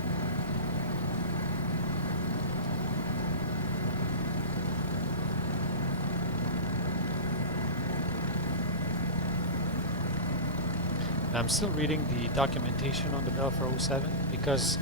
I'm still reading the documentation on the Bell for 07 because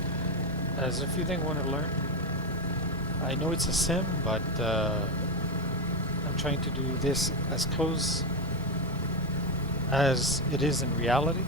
there's a few things I want to learn. I know it's a sim, but I'm trying to do this as close as it is in reality.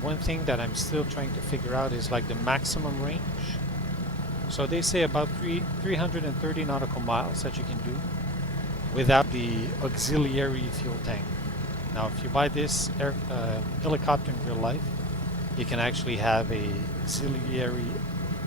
One thing that I'm still trying to figure out is like the maximum range. So they say about 330 nautical miles that you can do without the auxiliary fuel tank. Now, if you buy this helicopter in real life, you can actually have a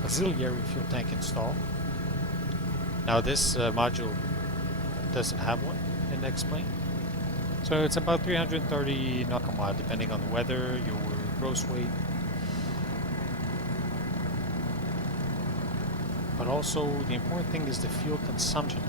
auxiliary fuel tank installed. Now, this module doesn't have one in X-Plane. So it's about 330 nautical miles, depending on the weather, your gross weight. But also, the important thing is the fuel consumption.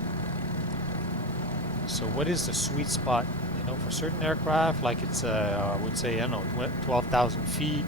So what is the sweet spot? You know, for certain aircraft, like it's, I would say, I don't know, 12,000 feet,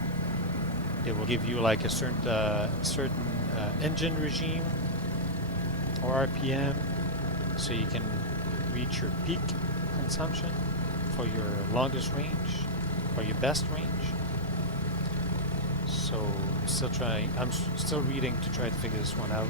they will give you like a certain engine regime or RPM, so you can reach your peak consumption for your longest range, for your best range. So I'm still reading to try to figure this one out.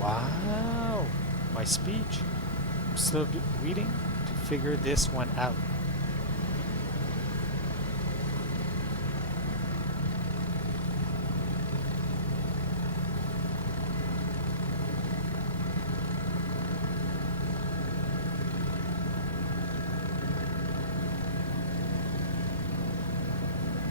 Wow, my speech. I'm still reading to figure this one out.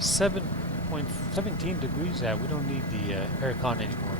.17 degrees out. We don't need the aircon anymore.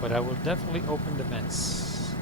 But I will definitely open the vents.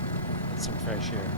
Get some fresh air.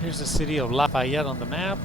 Here's the city of Lafayette on the map.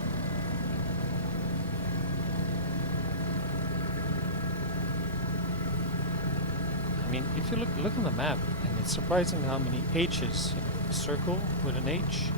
I mean, if you look on the map, and it's surprising how many H's, circle with an H.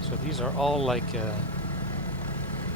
So these are all like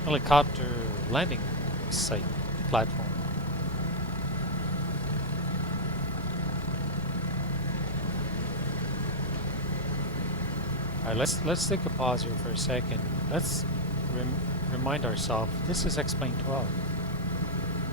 helicopter landing site platform. All right, let's take a pause here for a second. Let's remind ourselves this is X-Plane 12,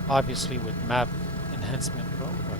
obviously with Map Enhancement Pro. But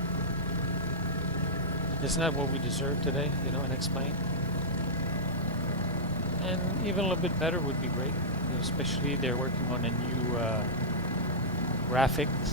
isn't that what we deserve today? You know, an X-Plane. And even a little bit better would be great, especially they're working on a new graphics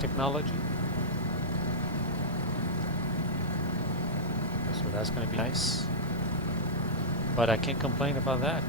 technology. So that's going to be nice. But I can't complain about that.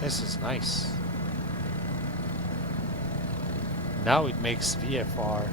This is nice. Now it makes VFR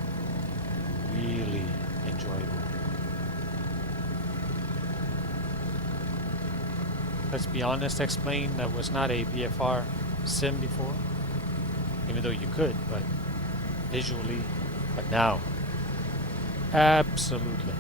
really enjoyable. Let's be honest, X-Plane was not a VFR sim before, even though you could, but visually, but now, absolutely.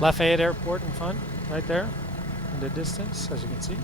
Lafayette Airport in front, right there, in the distance, as you can see.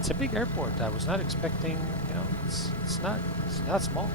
It's a big airport. I was not expecting, you know, it's not small.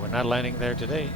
We're not landing there today.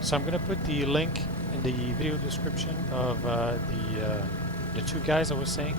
So I'm going to put the link in the video description of the two guys I was saying.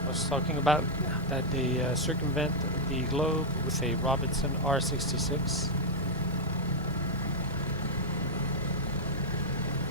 I was talking about that they circumvent the globe with a Robinson R66.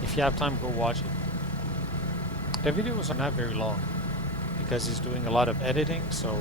If you have time, go watch it. The videos are not very long because he's doing a lot of editing, so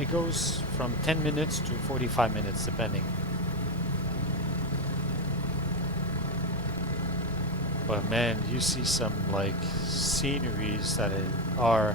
it goes from 10 minutes to 45 minutes depending. But man, you see some like sceneries that are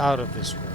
out of this world.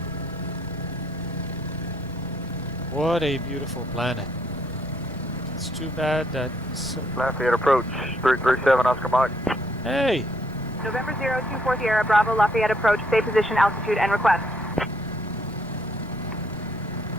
What a beautiful planet. It's too bad that... Lafayette approach, 337 Oscar Mike. Hey! November 024 Sierra Bravo, Lafayette approach, stay position, altitude, and request.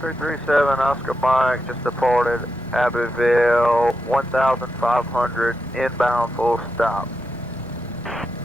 337 Oscar Mike, just departed Abbeville, 1,500, inbound full stop.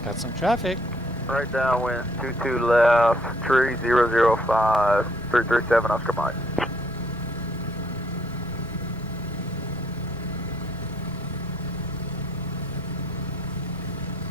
Got some traffic. Right downwind, 22 left, tree 005, 337 Oscar Mike.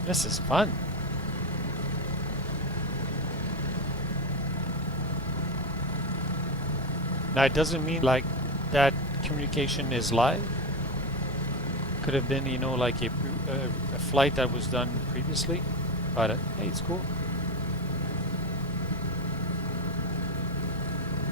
This is fun. Now it doesn't mean like that communication is live. Could have been, you know, like a flight that was done previously, but hey, it's cool.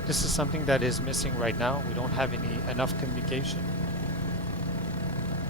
This is something that is missing right now. We don't have enough communication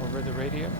over the radio.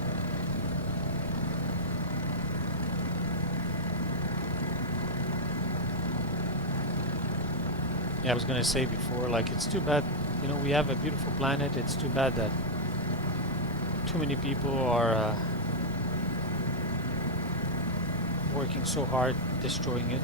Yeah, I was going to say before, like, it's too bad, you know, we have a beautiful planet. It's too bad that too many people are working so hard destroying it.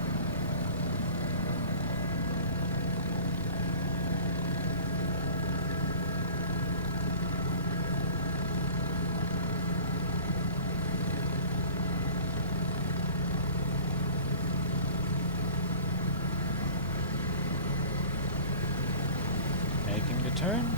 Making the turn.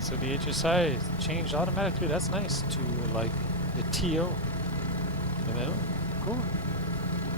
So the HSI changed automatically. That's nice to like the TO in the middle. Cool.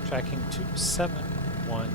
Tracking 271.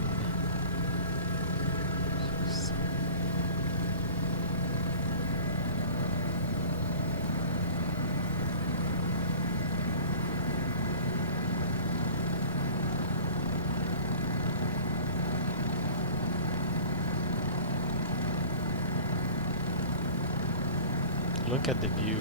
Look at the view.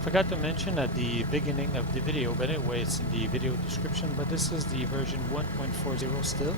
Forgot to mention at the beginning of the video, but anyway, it's in the video description, but this is the version 1.40 still.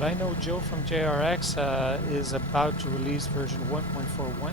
But I know Joe from JRX is about to release version 1.41.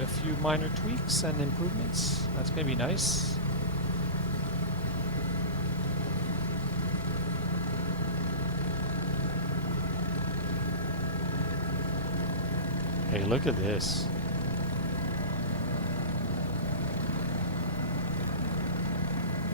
A few minor tweaks and improvements. That's going to be nice. Hey, look at this.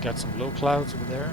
Got some low clouds over there.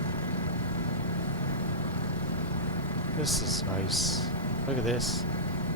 This is nice. Look at this.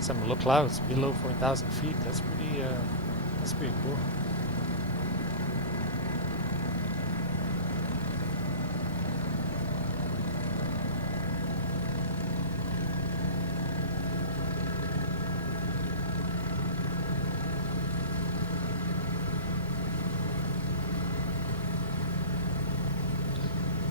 Some low clouds below 4,000 feet. That's pretty cool.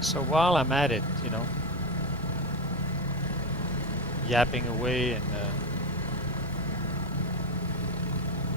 So while I'm at it, you know, yapping away and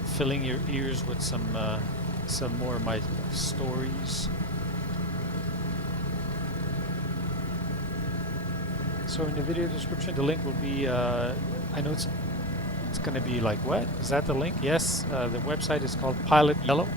filling your ears with some more of my stories. So in the video description, the link will be. I know it's going to be like, what is that? The link? Yes, the website is called Pilot Yellow.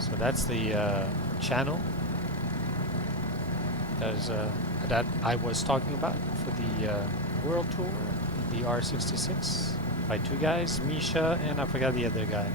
So that's the channel that I was talking about for the World Tour, the R66 by two guys, Misha and I forgot the other guy.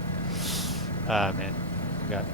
Man, forgot.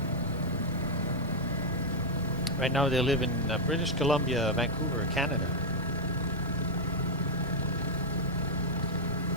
Right now they live in British Columbia, Vancouver, Canada.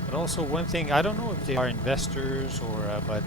But also one thing, I don't know if they are investors or, but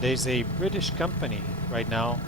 there's a British company right now.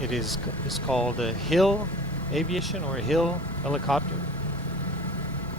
It's called Hill Aviation or Hill Helicopter,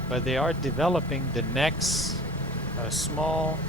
but they are developing the next small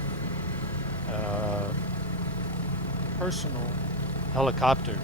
personal helicopter,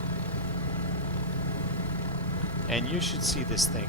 and you should see this thing.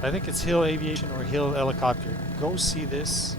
I think it's Hill Aviation or Hill Helicopter. Go see this.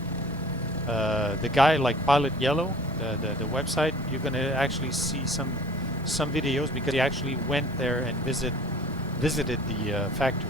The guy like Pilot Yellow, the website, you're going to actually see some videos, because he actually went there and visited the factory,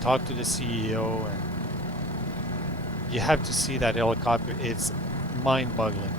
talked to the CEO, and you have to see that helicopter. It's mind-boggling.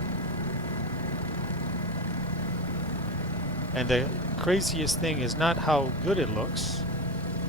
And the craziest thing is not how good it looks.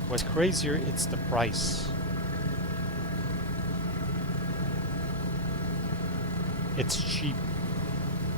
What's crazier, it's the price. It's cheap.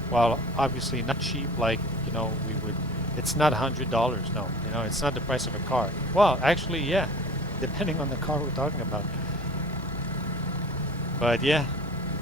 Well, obviously not cheap like, you know, we would, it's not $100, no. You know, it's not the price of a car. Well, actually, yeah, depending on the car we're talking about. But yeah,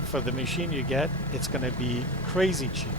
for the machine you get, it's going to be crazy cheap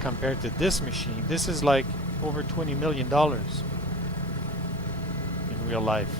compared to this machine. This is like over $20 million in real life.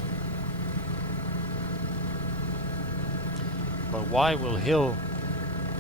But why will Hill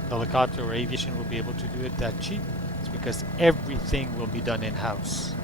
Helicopter or Aviation will be able to do it that cheap? It's because everything will be done in-house.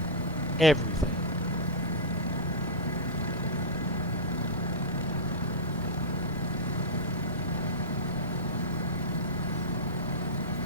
Everything.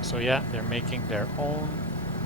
So yeah, they're making their own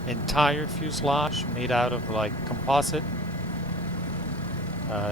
entire fuselage made out of like composite.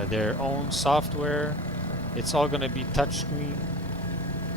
Their own software. It's all going to be touchscreen.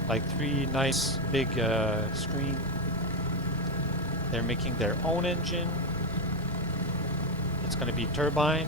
Like 3 nice big screen. They're making their own engine. It's going to be turbine.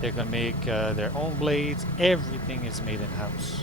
They're going to make their own blades. Everything is made in-house.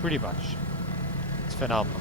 Pretty much. It's phenomenal.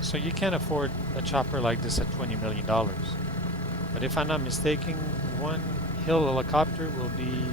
So you can't afford a chopper like this at $20 million. But if I'm not mistaken, one Hill helicopter will be,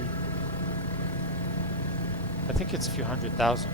I think it's a few $100,000.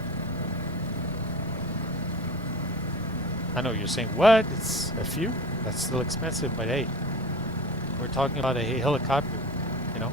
I know you're saying, what? It's a few? That's still expensive, but hey, we're talking about a helicopter, you know?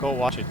Go watch it.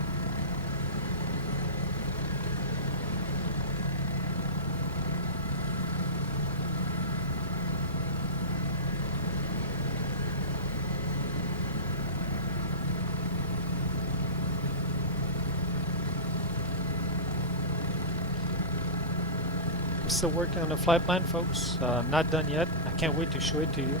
Still working on the flight plan, folks. Not done yet. I can't wait to show it to you.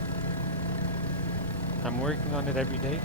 I'm working on it every day.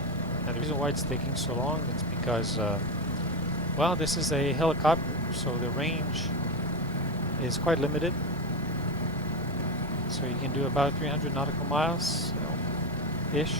And the reason why it's taking so long is because, well, this is a helicopter, so the range is quite limited. So you can do about 300 nautical miles, you know, ish.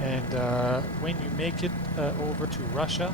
And when you make it over to Russia,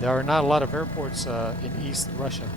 there are not a lot of airports in East Russia.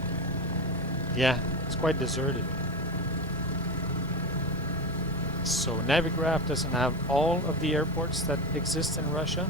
Yeah, it's quite deserted. So Navigraph doesn't have all of the airports that exist in Russia.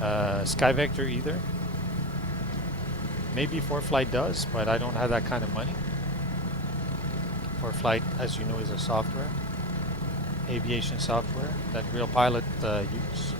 Skyvector either. Maybe ForeFlight does, but I don't have that kind of money. ForeFlight, as you know, is a software, aviation software that real pilot use.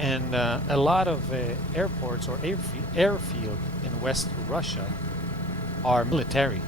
And a lot of airports or airfield in West Russia are military,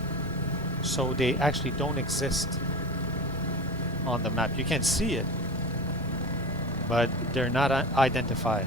so they actually don't exist on the map. You can see it, but they're not identified.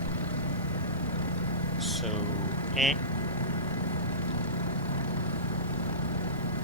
So,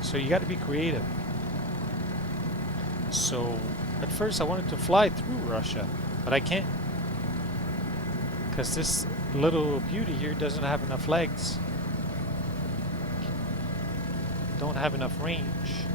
so you got to be creative. So at first I wanted to fly through Russia, but I can't, because this little beauty here doesn't have enough legs. Don't have enough range.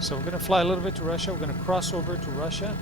So we're going to fly a little bit to Russia. We're going to cross over to Russia.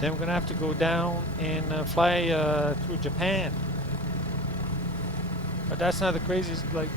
Then we're going to have to go down and fly through Japan. But that's not the craziest. Like,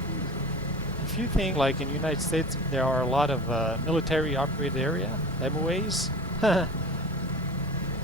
if you think like in the United States there are a lot of military operated area, MOAs,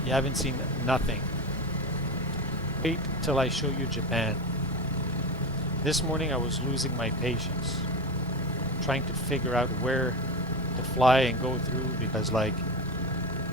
You haven't seen nothing. Wait till I show you Japan. This morning I was losing my patience, trying to figure out where to fly and go through, because like,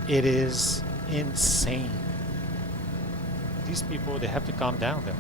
it is insane. These people, they have to calm down there.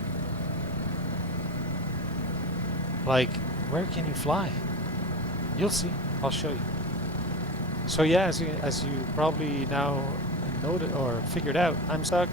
Like, where can you fly? You'll see. I'll show you. So yeah, as you probably now noted or figured out, I'm stuck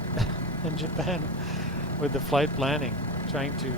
in Japan with the flight planning, trying to.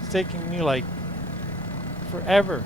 It's taking me like forever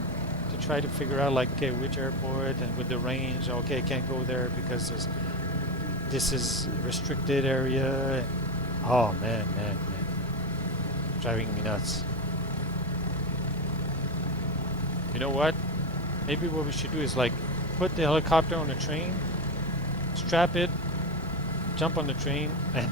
to try to figure out like, okay, which airport and with the range. Okay, can't go there because this is restricted area. Oh man, driving me nuts. You know what? Maybe what we should do is like put the helicopter on a train, strap it, jump on the train, and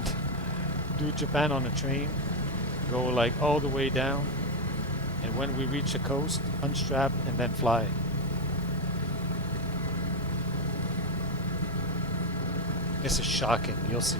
do Japan on a train. Go like all the way down, and when we reach the coast, unstrap and then fly. This is shocking. You'll see.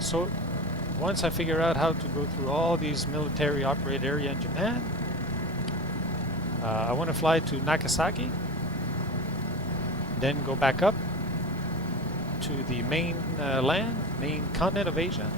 So once I figure out how to go through all these military operated area in Japan, I want to fly to Nagasaki, then go back up to the main main continent of Asia,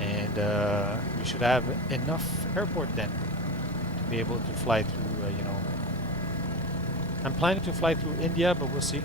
and we should have enough airport then to be able to fly through, you know. I'm planning to fly through India, but we'll see.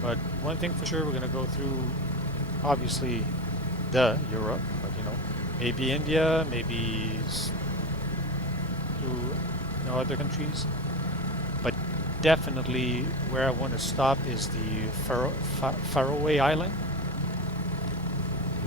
But one thing for sure, we're going to go through, obviously, Europe, but you know, maybe India, maybe through other countries. But definitely where I want to stop is the Faroe Island.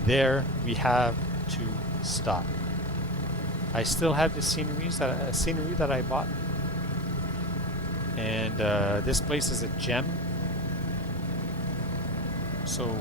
There we have to stop. I still have the scenery that I bought, and this place is a gem. So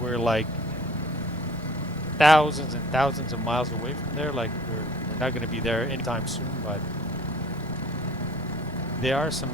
we're like thousands and thousands of miles away from there. Like we're not going to be there anytime soon, but there are some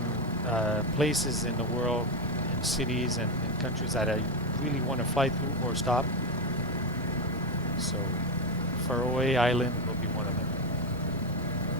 places in the world, and cities and countries that I really want to fly through or stop. So Faroe Island will be one of them.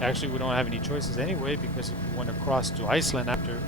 Actually, we don't have any choices anyway, because if we want to cross to Iceland after,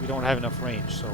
we don't have enough range. So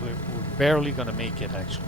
we're barely going to make it, actually.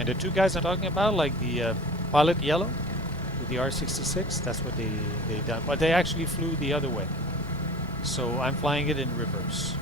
And the two guys I'm talking about, like the Pilot Yellow with the R66, that's what they done. But they actually flew the other way. So I'm flying it in reverse.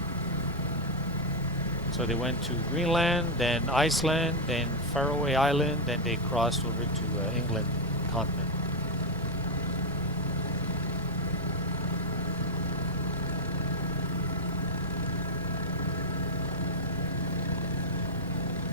So they went to Greenland, then Iceland, then Faroe Island, then they crossed over to England continent.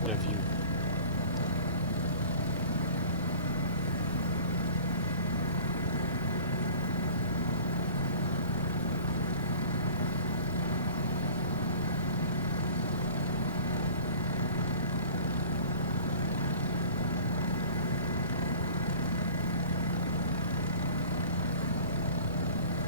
What a view.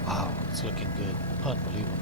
Wow, it's looking good. Unbelievable.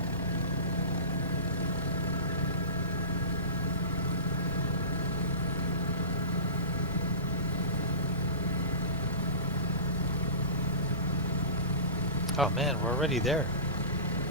Oh man, we're already there.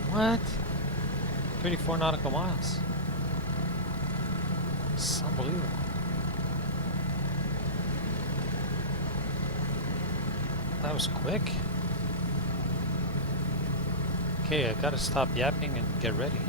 What? 34 nautical miles. It's unbelievable. That was quick. Okay, I gotta stop yapping and get ready.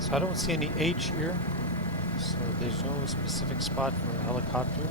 So I don't see any H here. So there's no specific spot for a helicopter.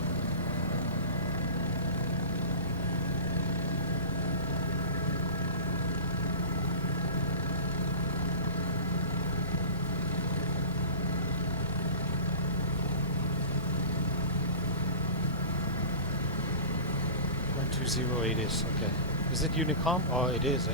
120 it is, okay. Is it Unicom? Oh, it is, eh?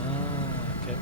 Ah, okay.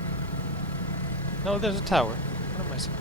No, there's a tower. What am I saying?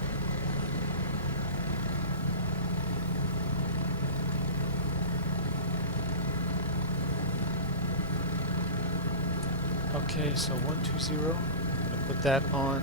Okay, so 120. I'm gonna put that on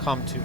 COM2.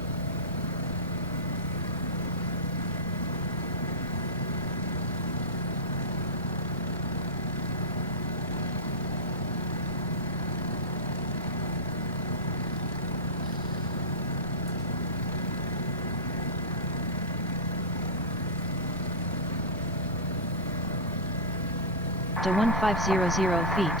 To 1500 feet.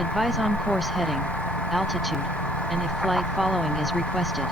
Advise on course heading, altitude, and if flight following is requested.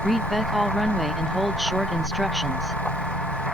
Read back all runway and hold short instructions.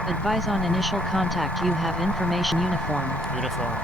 Advise on initial contact. You have information uniform. Uniform.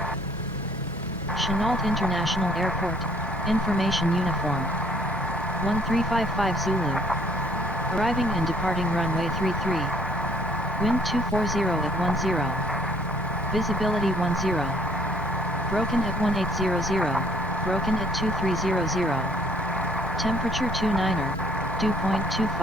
Chennault International Airport, information uniform. 1355 Zulu. Arriving and departing runway 33. Wind 240 at 10. Visibility 10. Broken at 1800. Broken at 2300. Temperature 29er. Dew point 25.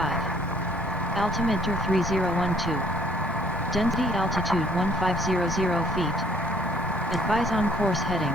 Altimeter 3012. Density altitude 1500 feet. Advise on course heading,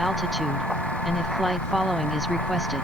altitude, and if flight following is requested.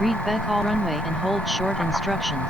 Read back all runway and hold short instructions.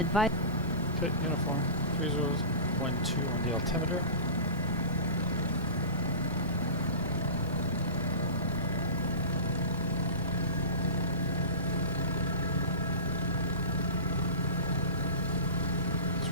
Advise. Okay, uniform. 3012 on the altimeter.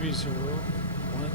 Three zero one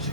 two.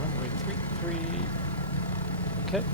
Runway 33. Okay.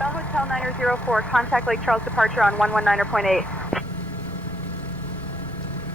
Bell Hotel 904, contact Lake Charles departure on 119.8.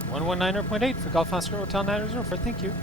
119.8 for Golf Oscar Hotel 904, thank you.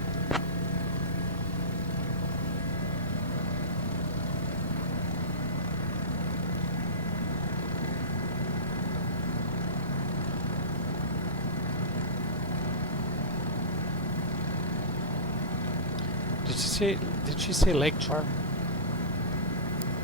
Did she say Lake Charles?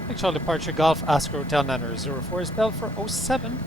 Lake Charles departure Golf Oscar Hotel 904 is Bell for 07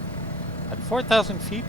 at 4,000 feet.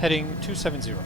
Heading 270.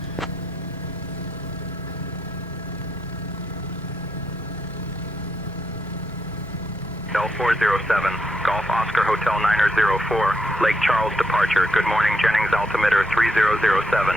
Bell 407, Golf Oscar Hotel 904, Lake Charles departure. Good morning, Jennings, altimeter 3007.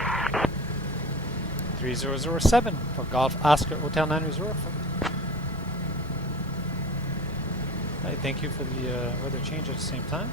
3007 for Golf Oscar Hotel 904. Hey, thank you for the weather change at the same time.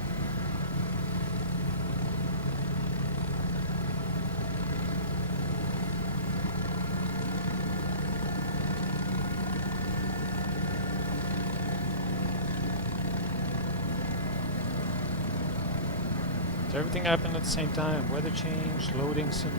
Everything happened at the same time. Weather change, loading some.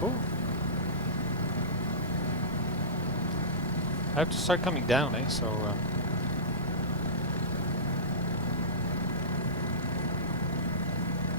Cool. I have to start coming down, eh? So.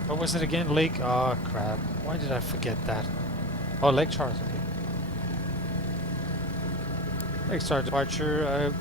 What was it again? Lake. Oh crap! Why did I forget that? Oh, Lake Charles. Okay. Lake Charles departure.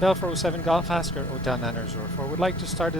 Bell 407 Golf Oscar Hotel 904. Would like to start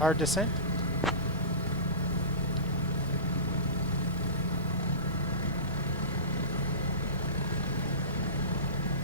our descent.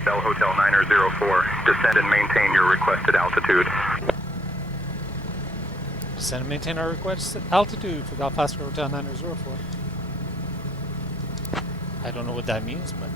Bell Hotel 904, descend and maintain your requested altitude. Descend and maintain our requested altitude for Golf Oscar Hotel 904. I don't know what that means, but.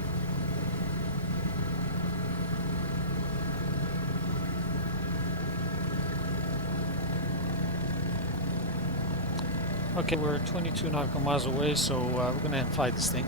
Okay, we're 22 nautical miles away, so we're gonna fly this thing.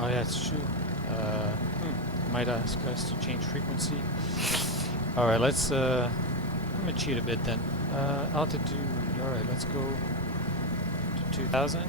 Oh yeah, it's true. Might ask us to change frequency. All right, let's. I'm gonna cheat a bit then. Altitude. All right, let's go to 2,000.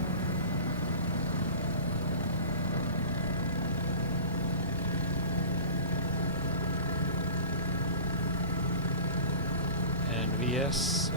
VS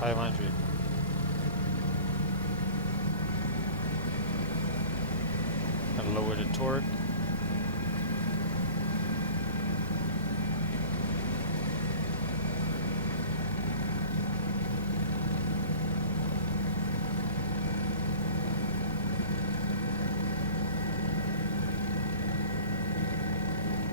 500. And lower the torque.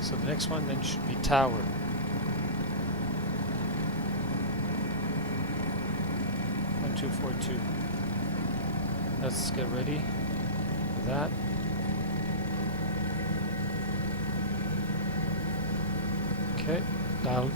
So the next one then should be tower. One, 2, 4, 2. Let's get ready for that. Okay, dial.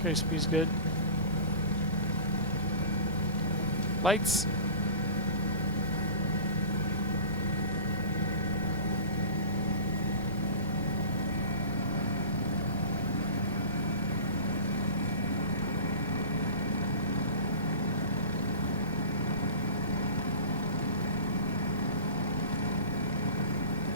Okay, speed's good. Lights.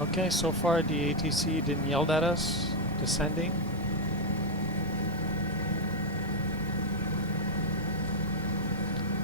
Okay, so far the ATC didn't yell at us, descending.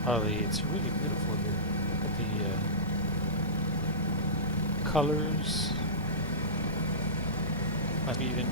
Oh, it's really beautiful here. Look at the colors. Must be even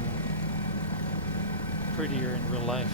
prettier in real life.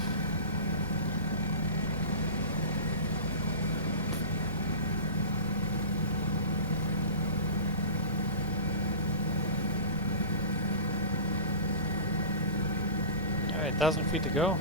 Alright, 1,000 feet to go.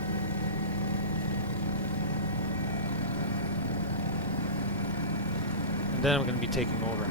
And then I'm going to be taking over.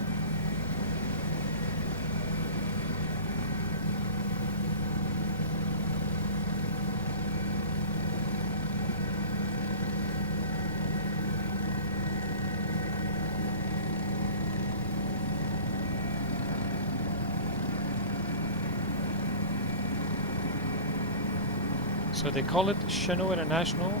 So they call it Chennault International,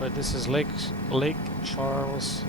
but this is Lake Charles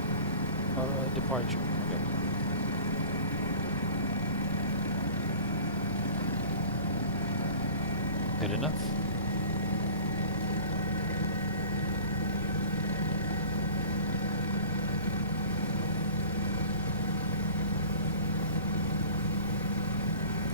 departure. Okay. Good enough.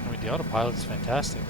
I mean, the autopilot's fantastic.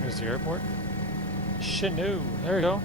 Here's the airport. Chennault. There we go.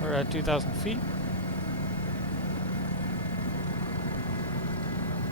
We're at 2,000 feet.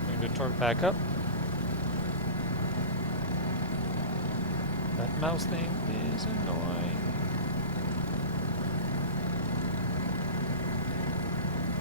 Bring the torque back up. That mouse thing is annoying.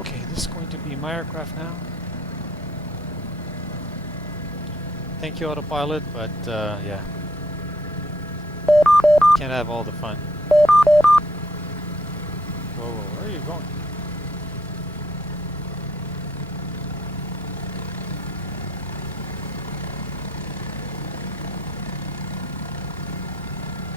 Okay, this is going to be my aircraft now. Thank you, autopilot, but yeah. Can't have all the fun. Whoa, where are you going?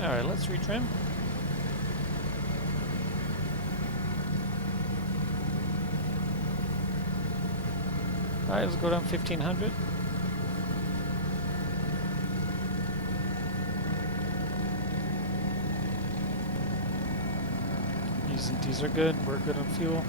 Alright, let's retrim. Alright, let's go down 1500. E's and T's are good. We're good on fuel.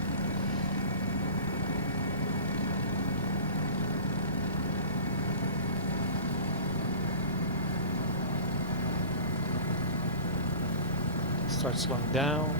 Start slowing down.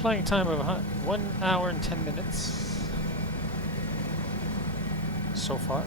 Flying time of 1 hour and 10 minutes so far.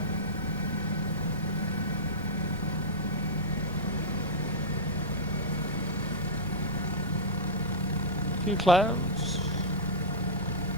Few clouds,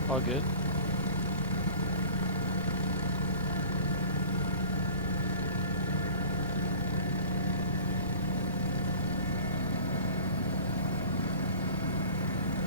all good.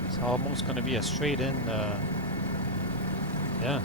It's almost going to be a straight in, yeah.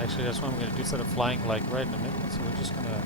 Actually, that's what I'm going to do instead of flying like right in the middle. So we're just going to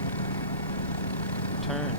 turn here.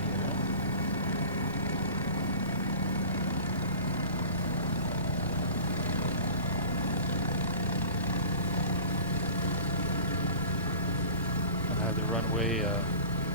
The runway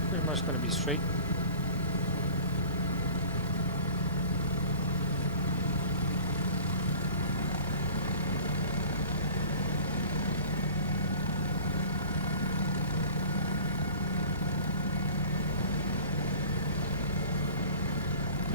pretty much going to be straight.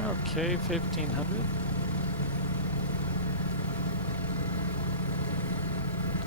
Okay, 1500.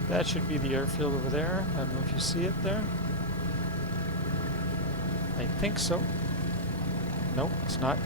That should be the airfield over there. I don't know if you see it there. I think so. Nope, it's not.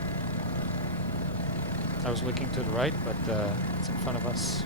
I was looking to the right, but it's in front of us.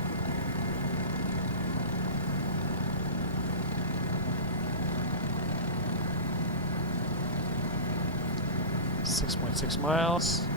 .6 miles.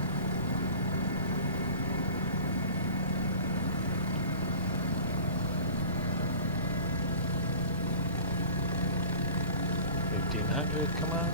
.1500, come on.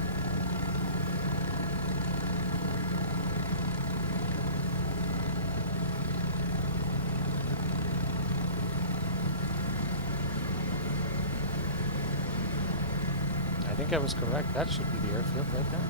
I think I was correct. That should be the airfield right there.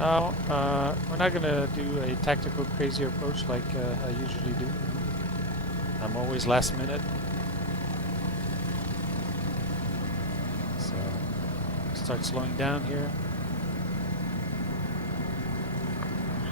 Oh, we're not going to do a tactical crazy approach like I usually do. I'm always last minute. So, start slowing down here.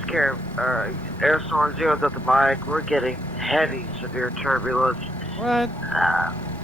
Airstorm Zero's at the mic. We're getting heavy, severe turbulence. What?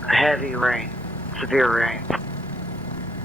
Heavy rain. Severe rain.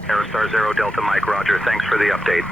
Aerostar Zero Delta Mike, roger. Thanks for the update.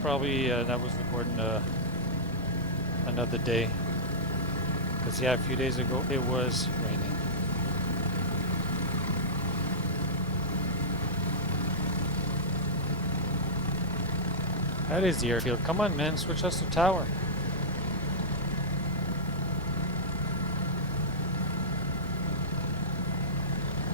Probably that was recording another day. Because yeah, a few days ago it was raining. That is the airfield. Come on, man, switch us to tower.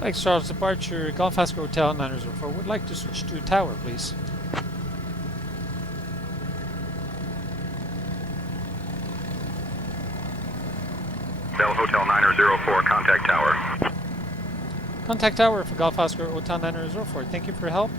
Thanks, Charles. Departure, Golf Oscar Hotel 904. Would like to switch to tower, please. Bell Hotel 904, contact tower. Contact tower for Golf Oscar Hotel 904. Thank you for your help.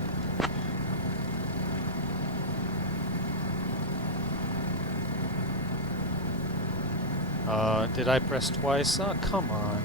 Did I press twice? Oh, come on.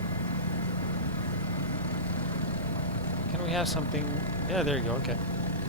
Can we have something? Yeah, there you go. Okay.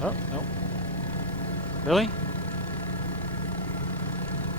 Oh, no. Really?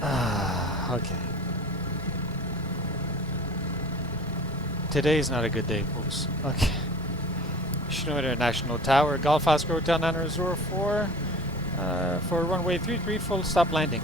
Ah, okay. Today's not a good day, folks. Okay. Chennault International Tower, Golf Oscar Hotel 904 for runway 33, full stop landing.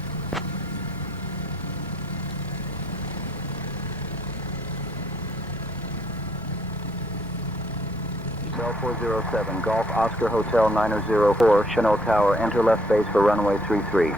Bell407, Golf Oscar Hotel 904, Chennault Tower, enter left base for runway 33.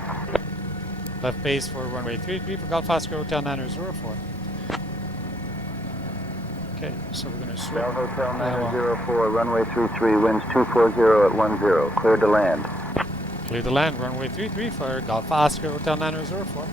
Left base for runway 33 for Golf Oscar Hotel 904. Okay, so we're going to switch. Bell Hotel 904, runway 33, winds 240 at 10, clear to land. Clear to land, runway 33 for Golf Oscar Hotel 904.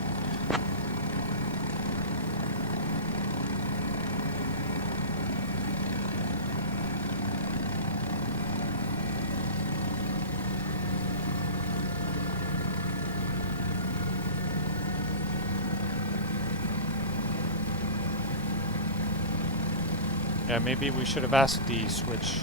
Yeah, maybe we should have asked the switch,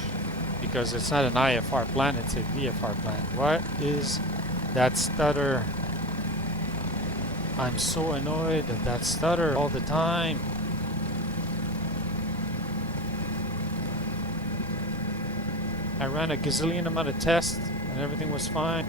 because it's not an IFR plan, it's a VFR plan. What is that stutter? I'm so annoyed at that stutter all the time. I ran a gazillion amount of tests and everything was fine.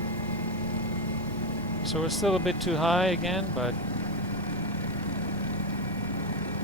So we're still a bit too high again, but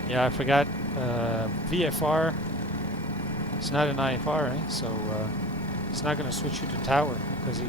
yeah, I forgot VFR. It's not an IFR, right? So it's not going to switch you to tower because he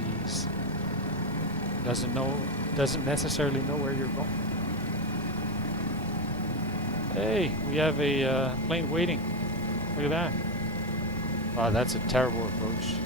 doesn't necessarily know where you're going. Hey, we have a plane waiting. Look at that. Wow, that's a terrible approach.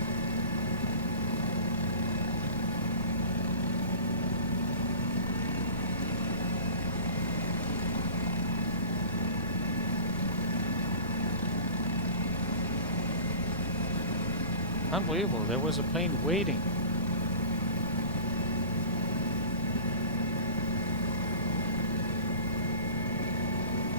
Unbelievable, there was a plane waiting.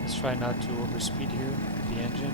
Let's try not to overspeed here, the engine.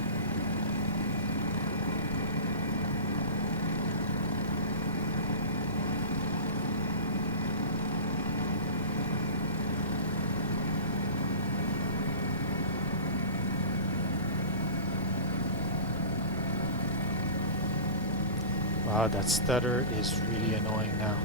Wow, that stutter is really annoying now.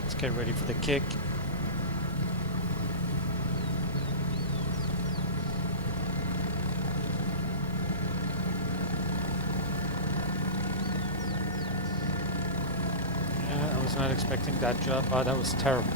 Let's get ready for the kick. Not expecting that jump. Oh, that was terrible.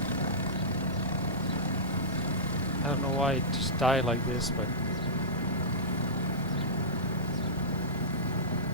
I don't know why it just died like this, but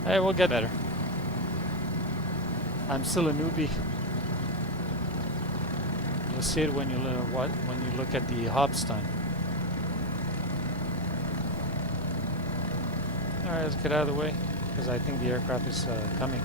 hey, we'll get better. I'm still a newbie. You'll see it when you look at the hops time. All right, let's get out of the way because I think the aircraft is coming.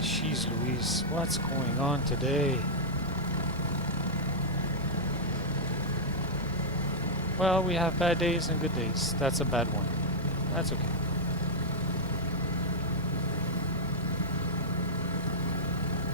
Jeez Louise, what's going on today? Well, we have bad days and good days. That's a bad one. That's okay.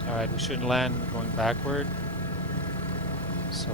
Alright, we shouldn't land going backward. So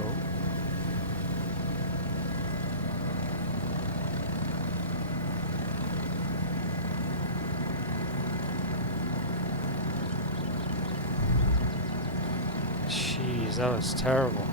that was terrible.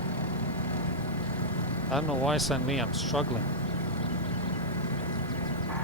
I don't know why suddenly I'm struggling.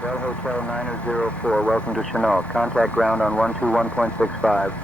Bell Hotel 904, welcome to Chennault. Contact ground on 121.65.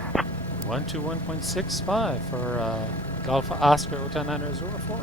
121.65 for Golf Oscar Hotel 904.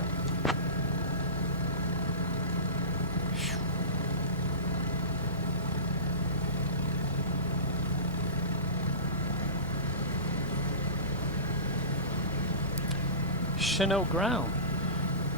Chennault ground.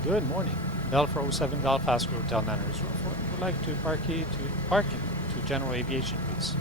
Good morning. Bell 407 Golf Oscar Hotel 904. Would like to parking to general aviation, please.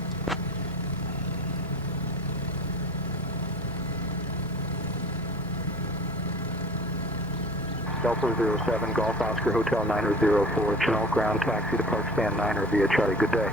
Delta 07, Golf Oscar Hotel 904, Chennault ground taxi to Park Stand 9er via Charlie. Good day.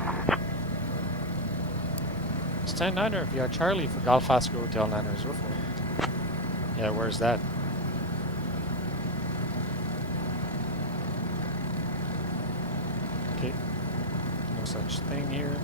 Stand 9er via Charlie for Golf Oscar Hotel 904. Yeah, where's that? Okay, no such thing here.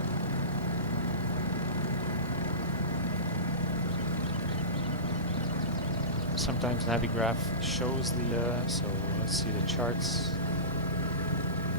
Sometimes Navigraph shows the, so let's see the charts.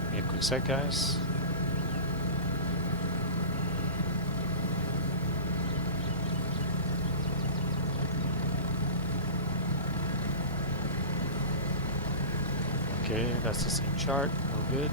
Give me a quick sec, guys. Okay, that's the same chart, all good.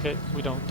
Okay, we don't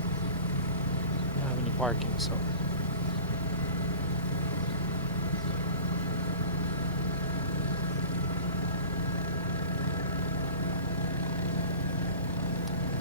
have any parking, so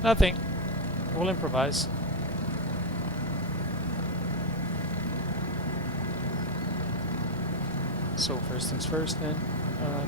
nothing. We'll improvise. So first things first, then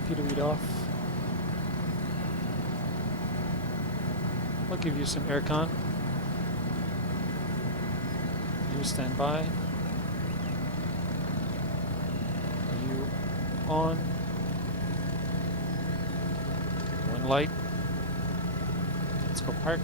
pitot off. I'll give you some aircon. You stand by. You on. One light. Let's go park.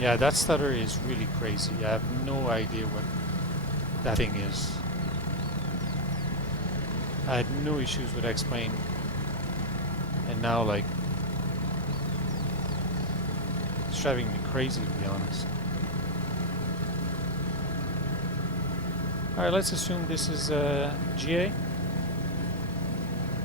Yeah, that stutter is really crazy. I have no idea what that thing is. I had no issues with X-Plane, and now like it's driving me crazy, to be honest. Alright, let's assume this is GA,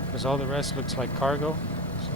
because all the rest looks like cargo. So.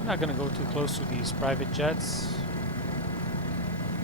I'm not going to go too close to these private jets.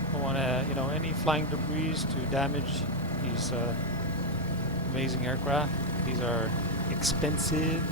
I don't want to, you know, any flying debris to damage these amazing aircraft. These are expensive.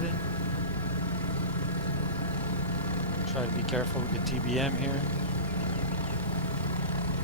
Try to be careful with the TBM here.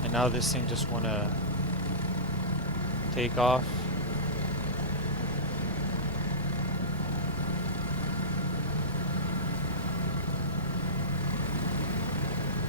And now this thing just want to take off.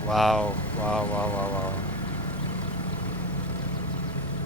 Wow, wow, wow, wow, wow.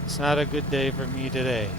It's not a good day for me today.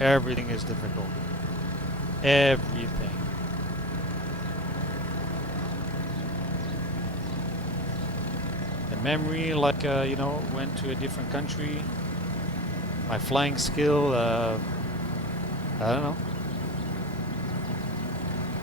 Everything is difficult. Everything. The memory, like, you know, went to a different country. My flying skill, I don't know.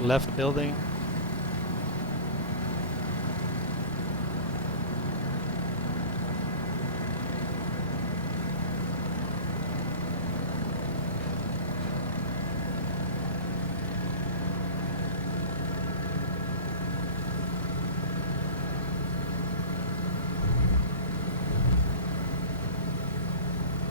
Left the building.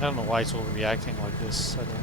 I don't know why it's overreacting like this suddenly.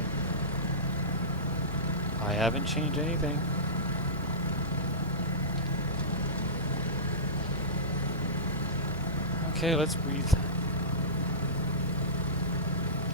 I haven't changed anything. Okay, let's breathe.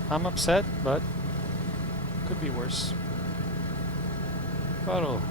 I'm upset, but could be worse. Throttle.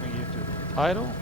Bring you to idle.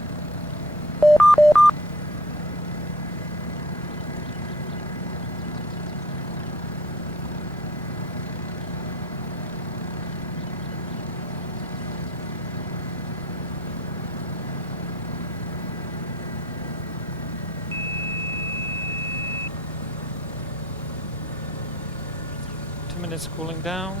Minutes cooling down.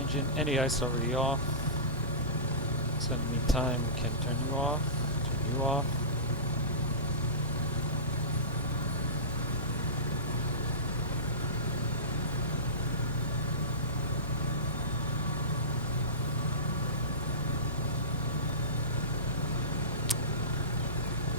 Engine anti-ice already off. So in the meantime, we can turn you off, turn you off.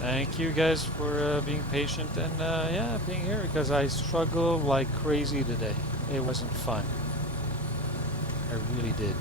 Thank you guys for being patient and yeah, being here, because I struggled like crazy today. It wasn't fun. I really did.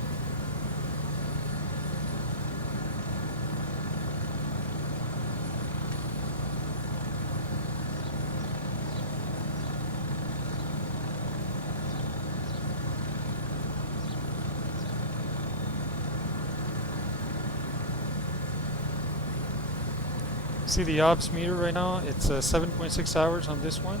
See the ops meter right now, it's 7.6 hours on this one.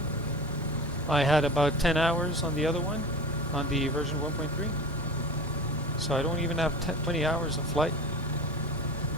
I had about 10 hours on the other one, on the version 1.3. So I don't even have 20 hours of flight,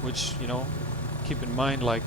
which, you know, keep in mind, like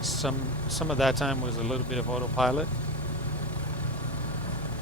some of that time was a little bit of autopilot.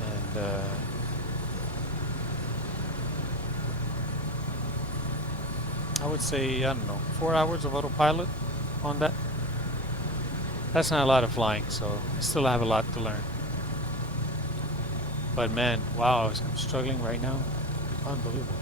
And I would say, I don't know, 4 hours of autopilot on that. That's not a lot of flying, so I still have a lot to learn. But man, wow, I'm struggling right now. Unbelievable.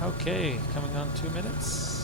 Okay, coming on 2 minutes.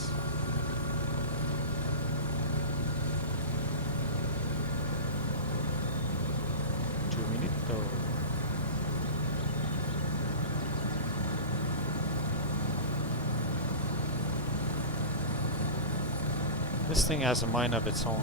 This thing has a mind of its own.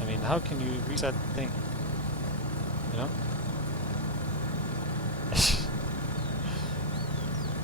I mean, how can you reset the thing? You know?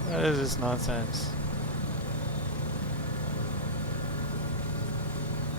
What is this nonsense?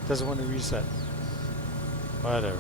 Doesn't want to reset. Whatever.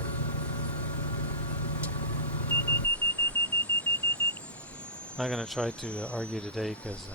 I'm not gonna try to argue today because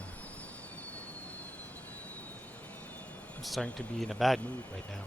I'm starting to be in a bad mood right now.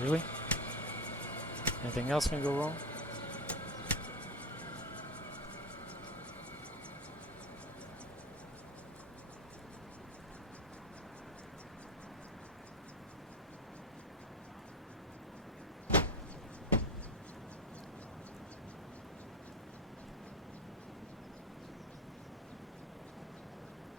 Really? Anything else can go wrong?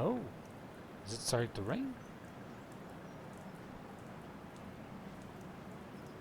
Oh, is it starting to rain?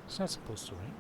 It's not supposed to rain.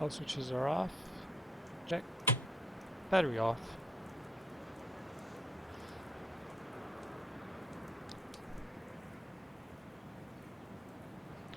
All switches are off. Check. Battery off.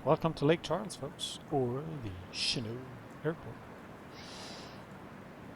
Welcome to Lake Charles, folks, or the Chennault Airport.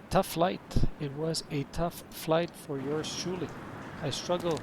Tough flight. It was a tough flight for yours truly. I struggled,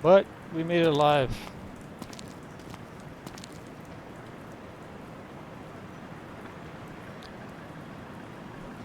but we made it alive.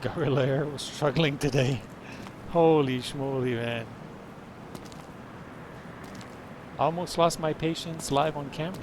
Gorilla Air was struggling today. Holy schmoly, man. Almost lost my patience live on camera.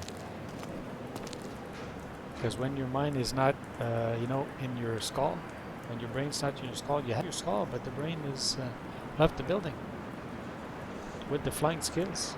Because when your mind is not, you know, in your skull, when your brain's not in your skull, you have your skull, but the brain is left the building with the flying skills.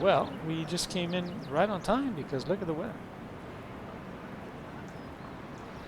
Well, we just came in right on time because look at the weather.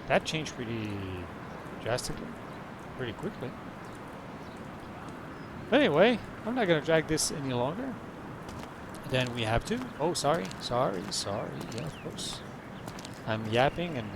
That changed pretty drastically, pretty quickly. But anyway, I'm not going to drag this any longer. Then we have to. Oh, sorry. Yeah, of course. I'm yapping and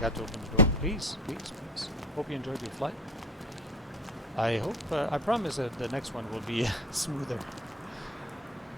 got to open the door. Please. Hope you enjoyed your flight. I hope, I promise that the next one will be smoother.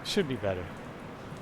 Should be better.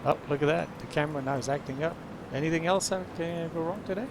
Oh, look at that. The camera now is acting up. Anything else that can go wrong today?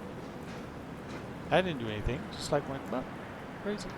I didn't do anything. Just like went up. Crazy.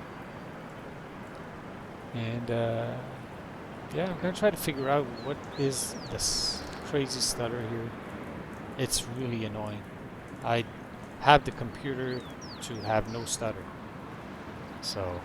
And, yeah, I'm going to try to figure out what is this crazy stutter here. It's really annoying. I have the computer to have no stutter. So,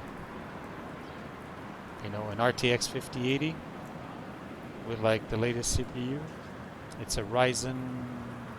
you know, an RTX 5080 with like the latest CPU. It's a Ryzen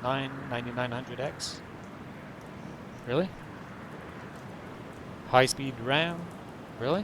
9 9900X. Really? High-speed RAM? Really?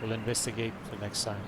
We'll investigate for next time.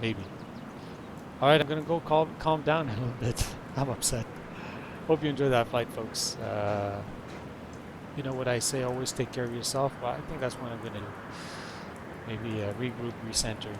Maybe. Alright, I'm gonna go calm down a little bit. I'm upset. Hope you enjoyed that flight, folks. You know what I say, always take care of yourself. Well, I think that's what I'm gonna do. Maybe regroup, recenter,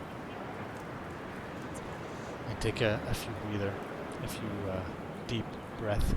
and take a few deep breath.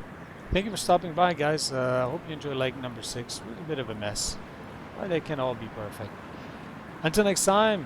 Thank you for stopping by, guys. I hope you enjoy leg number 6. Really a bit of a mess, but they can all be perfect. Until next time,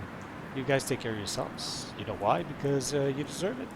you guys take care of yourselves. You know why? Because you deserve it.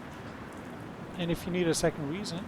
And if you need a second reason,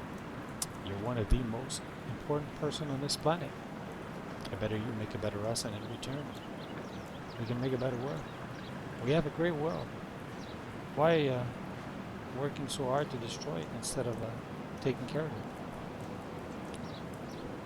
you're one of the most important person on this planet. A better you make a better us, and in return, we can make a better world. We have a great world. Why working so hard to destroy it instead of taking care of it?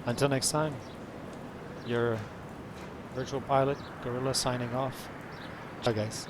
Until next time, your virtual pilot, Gorilla, signing off. Bye, guys.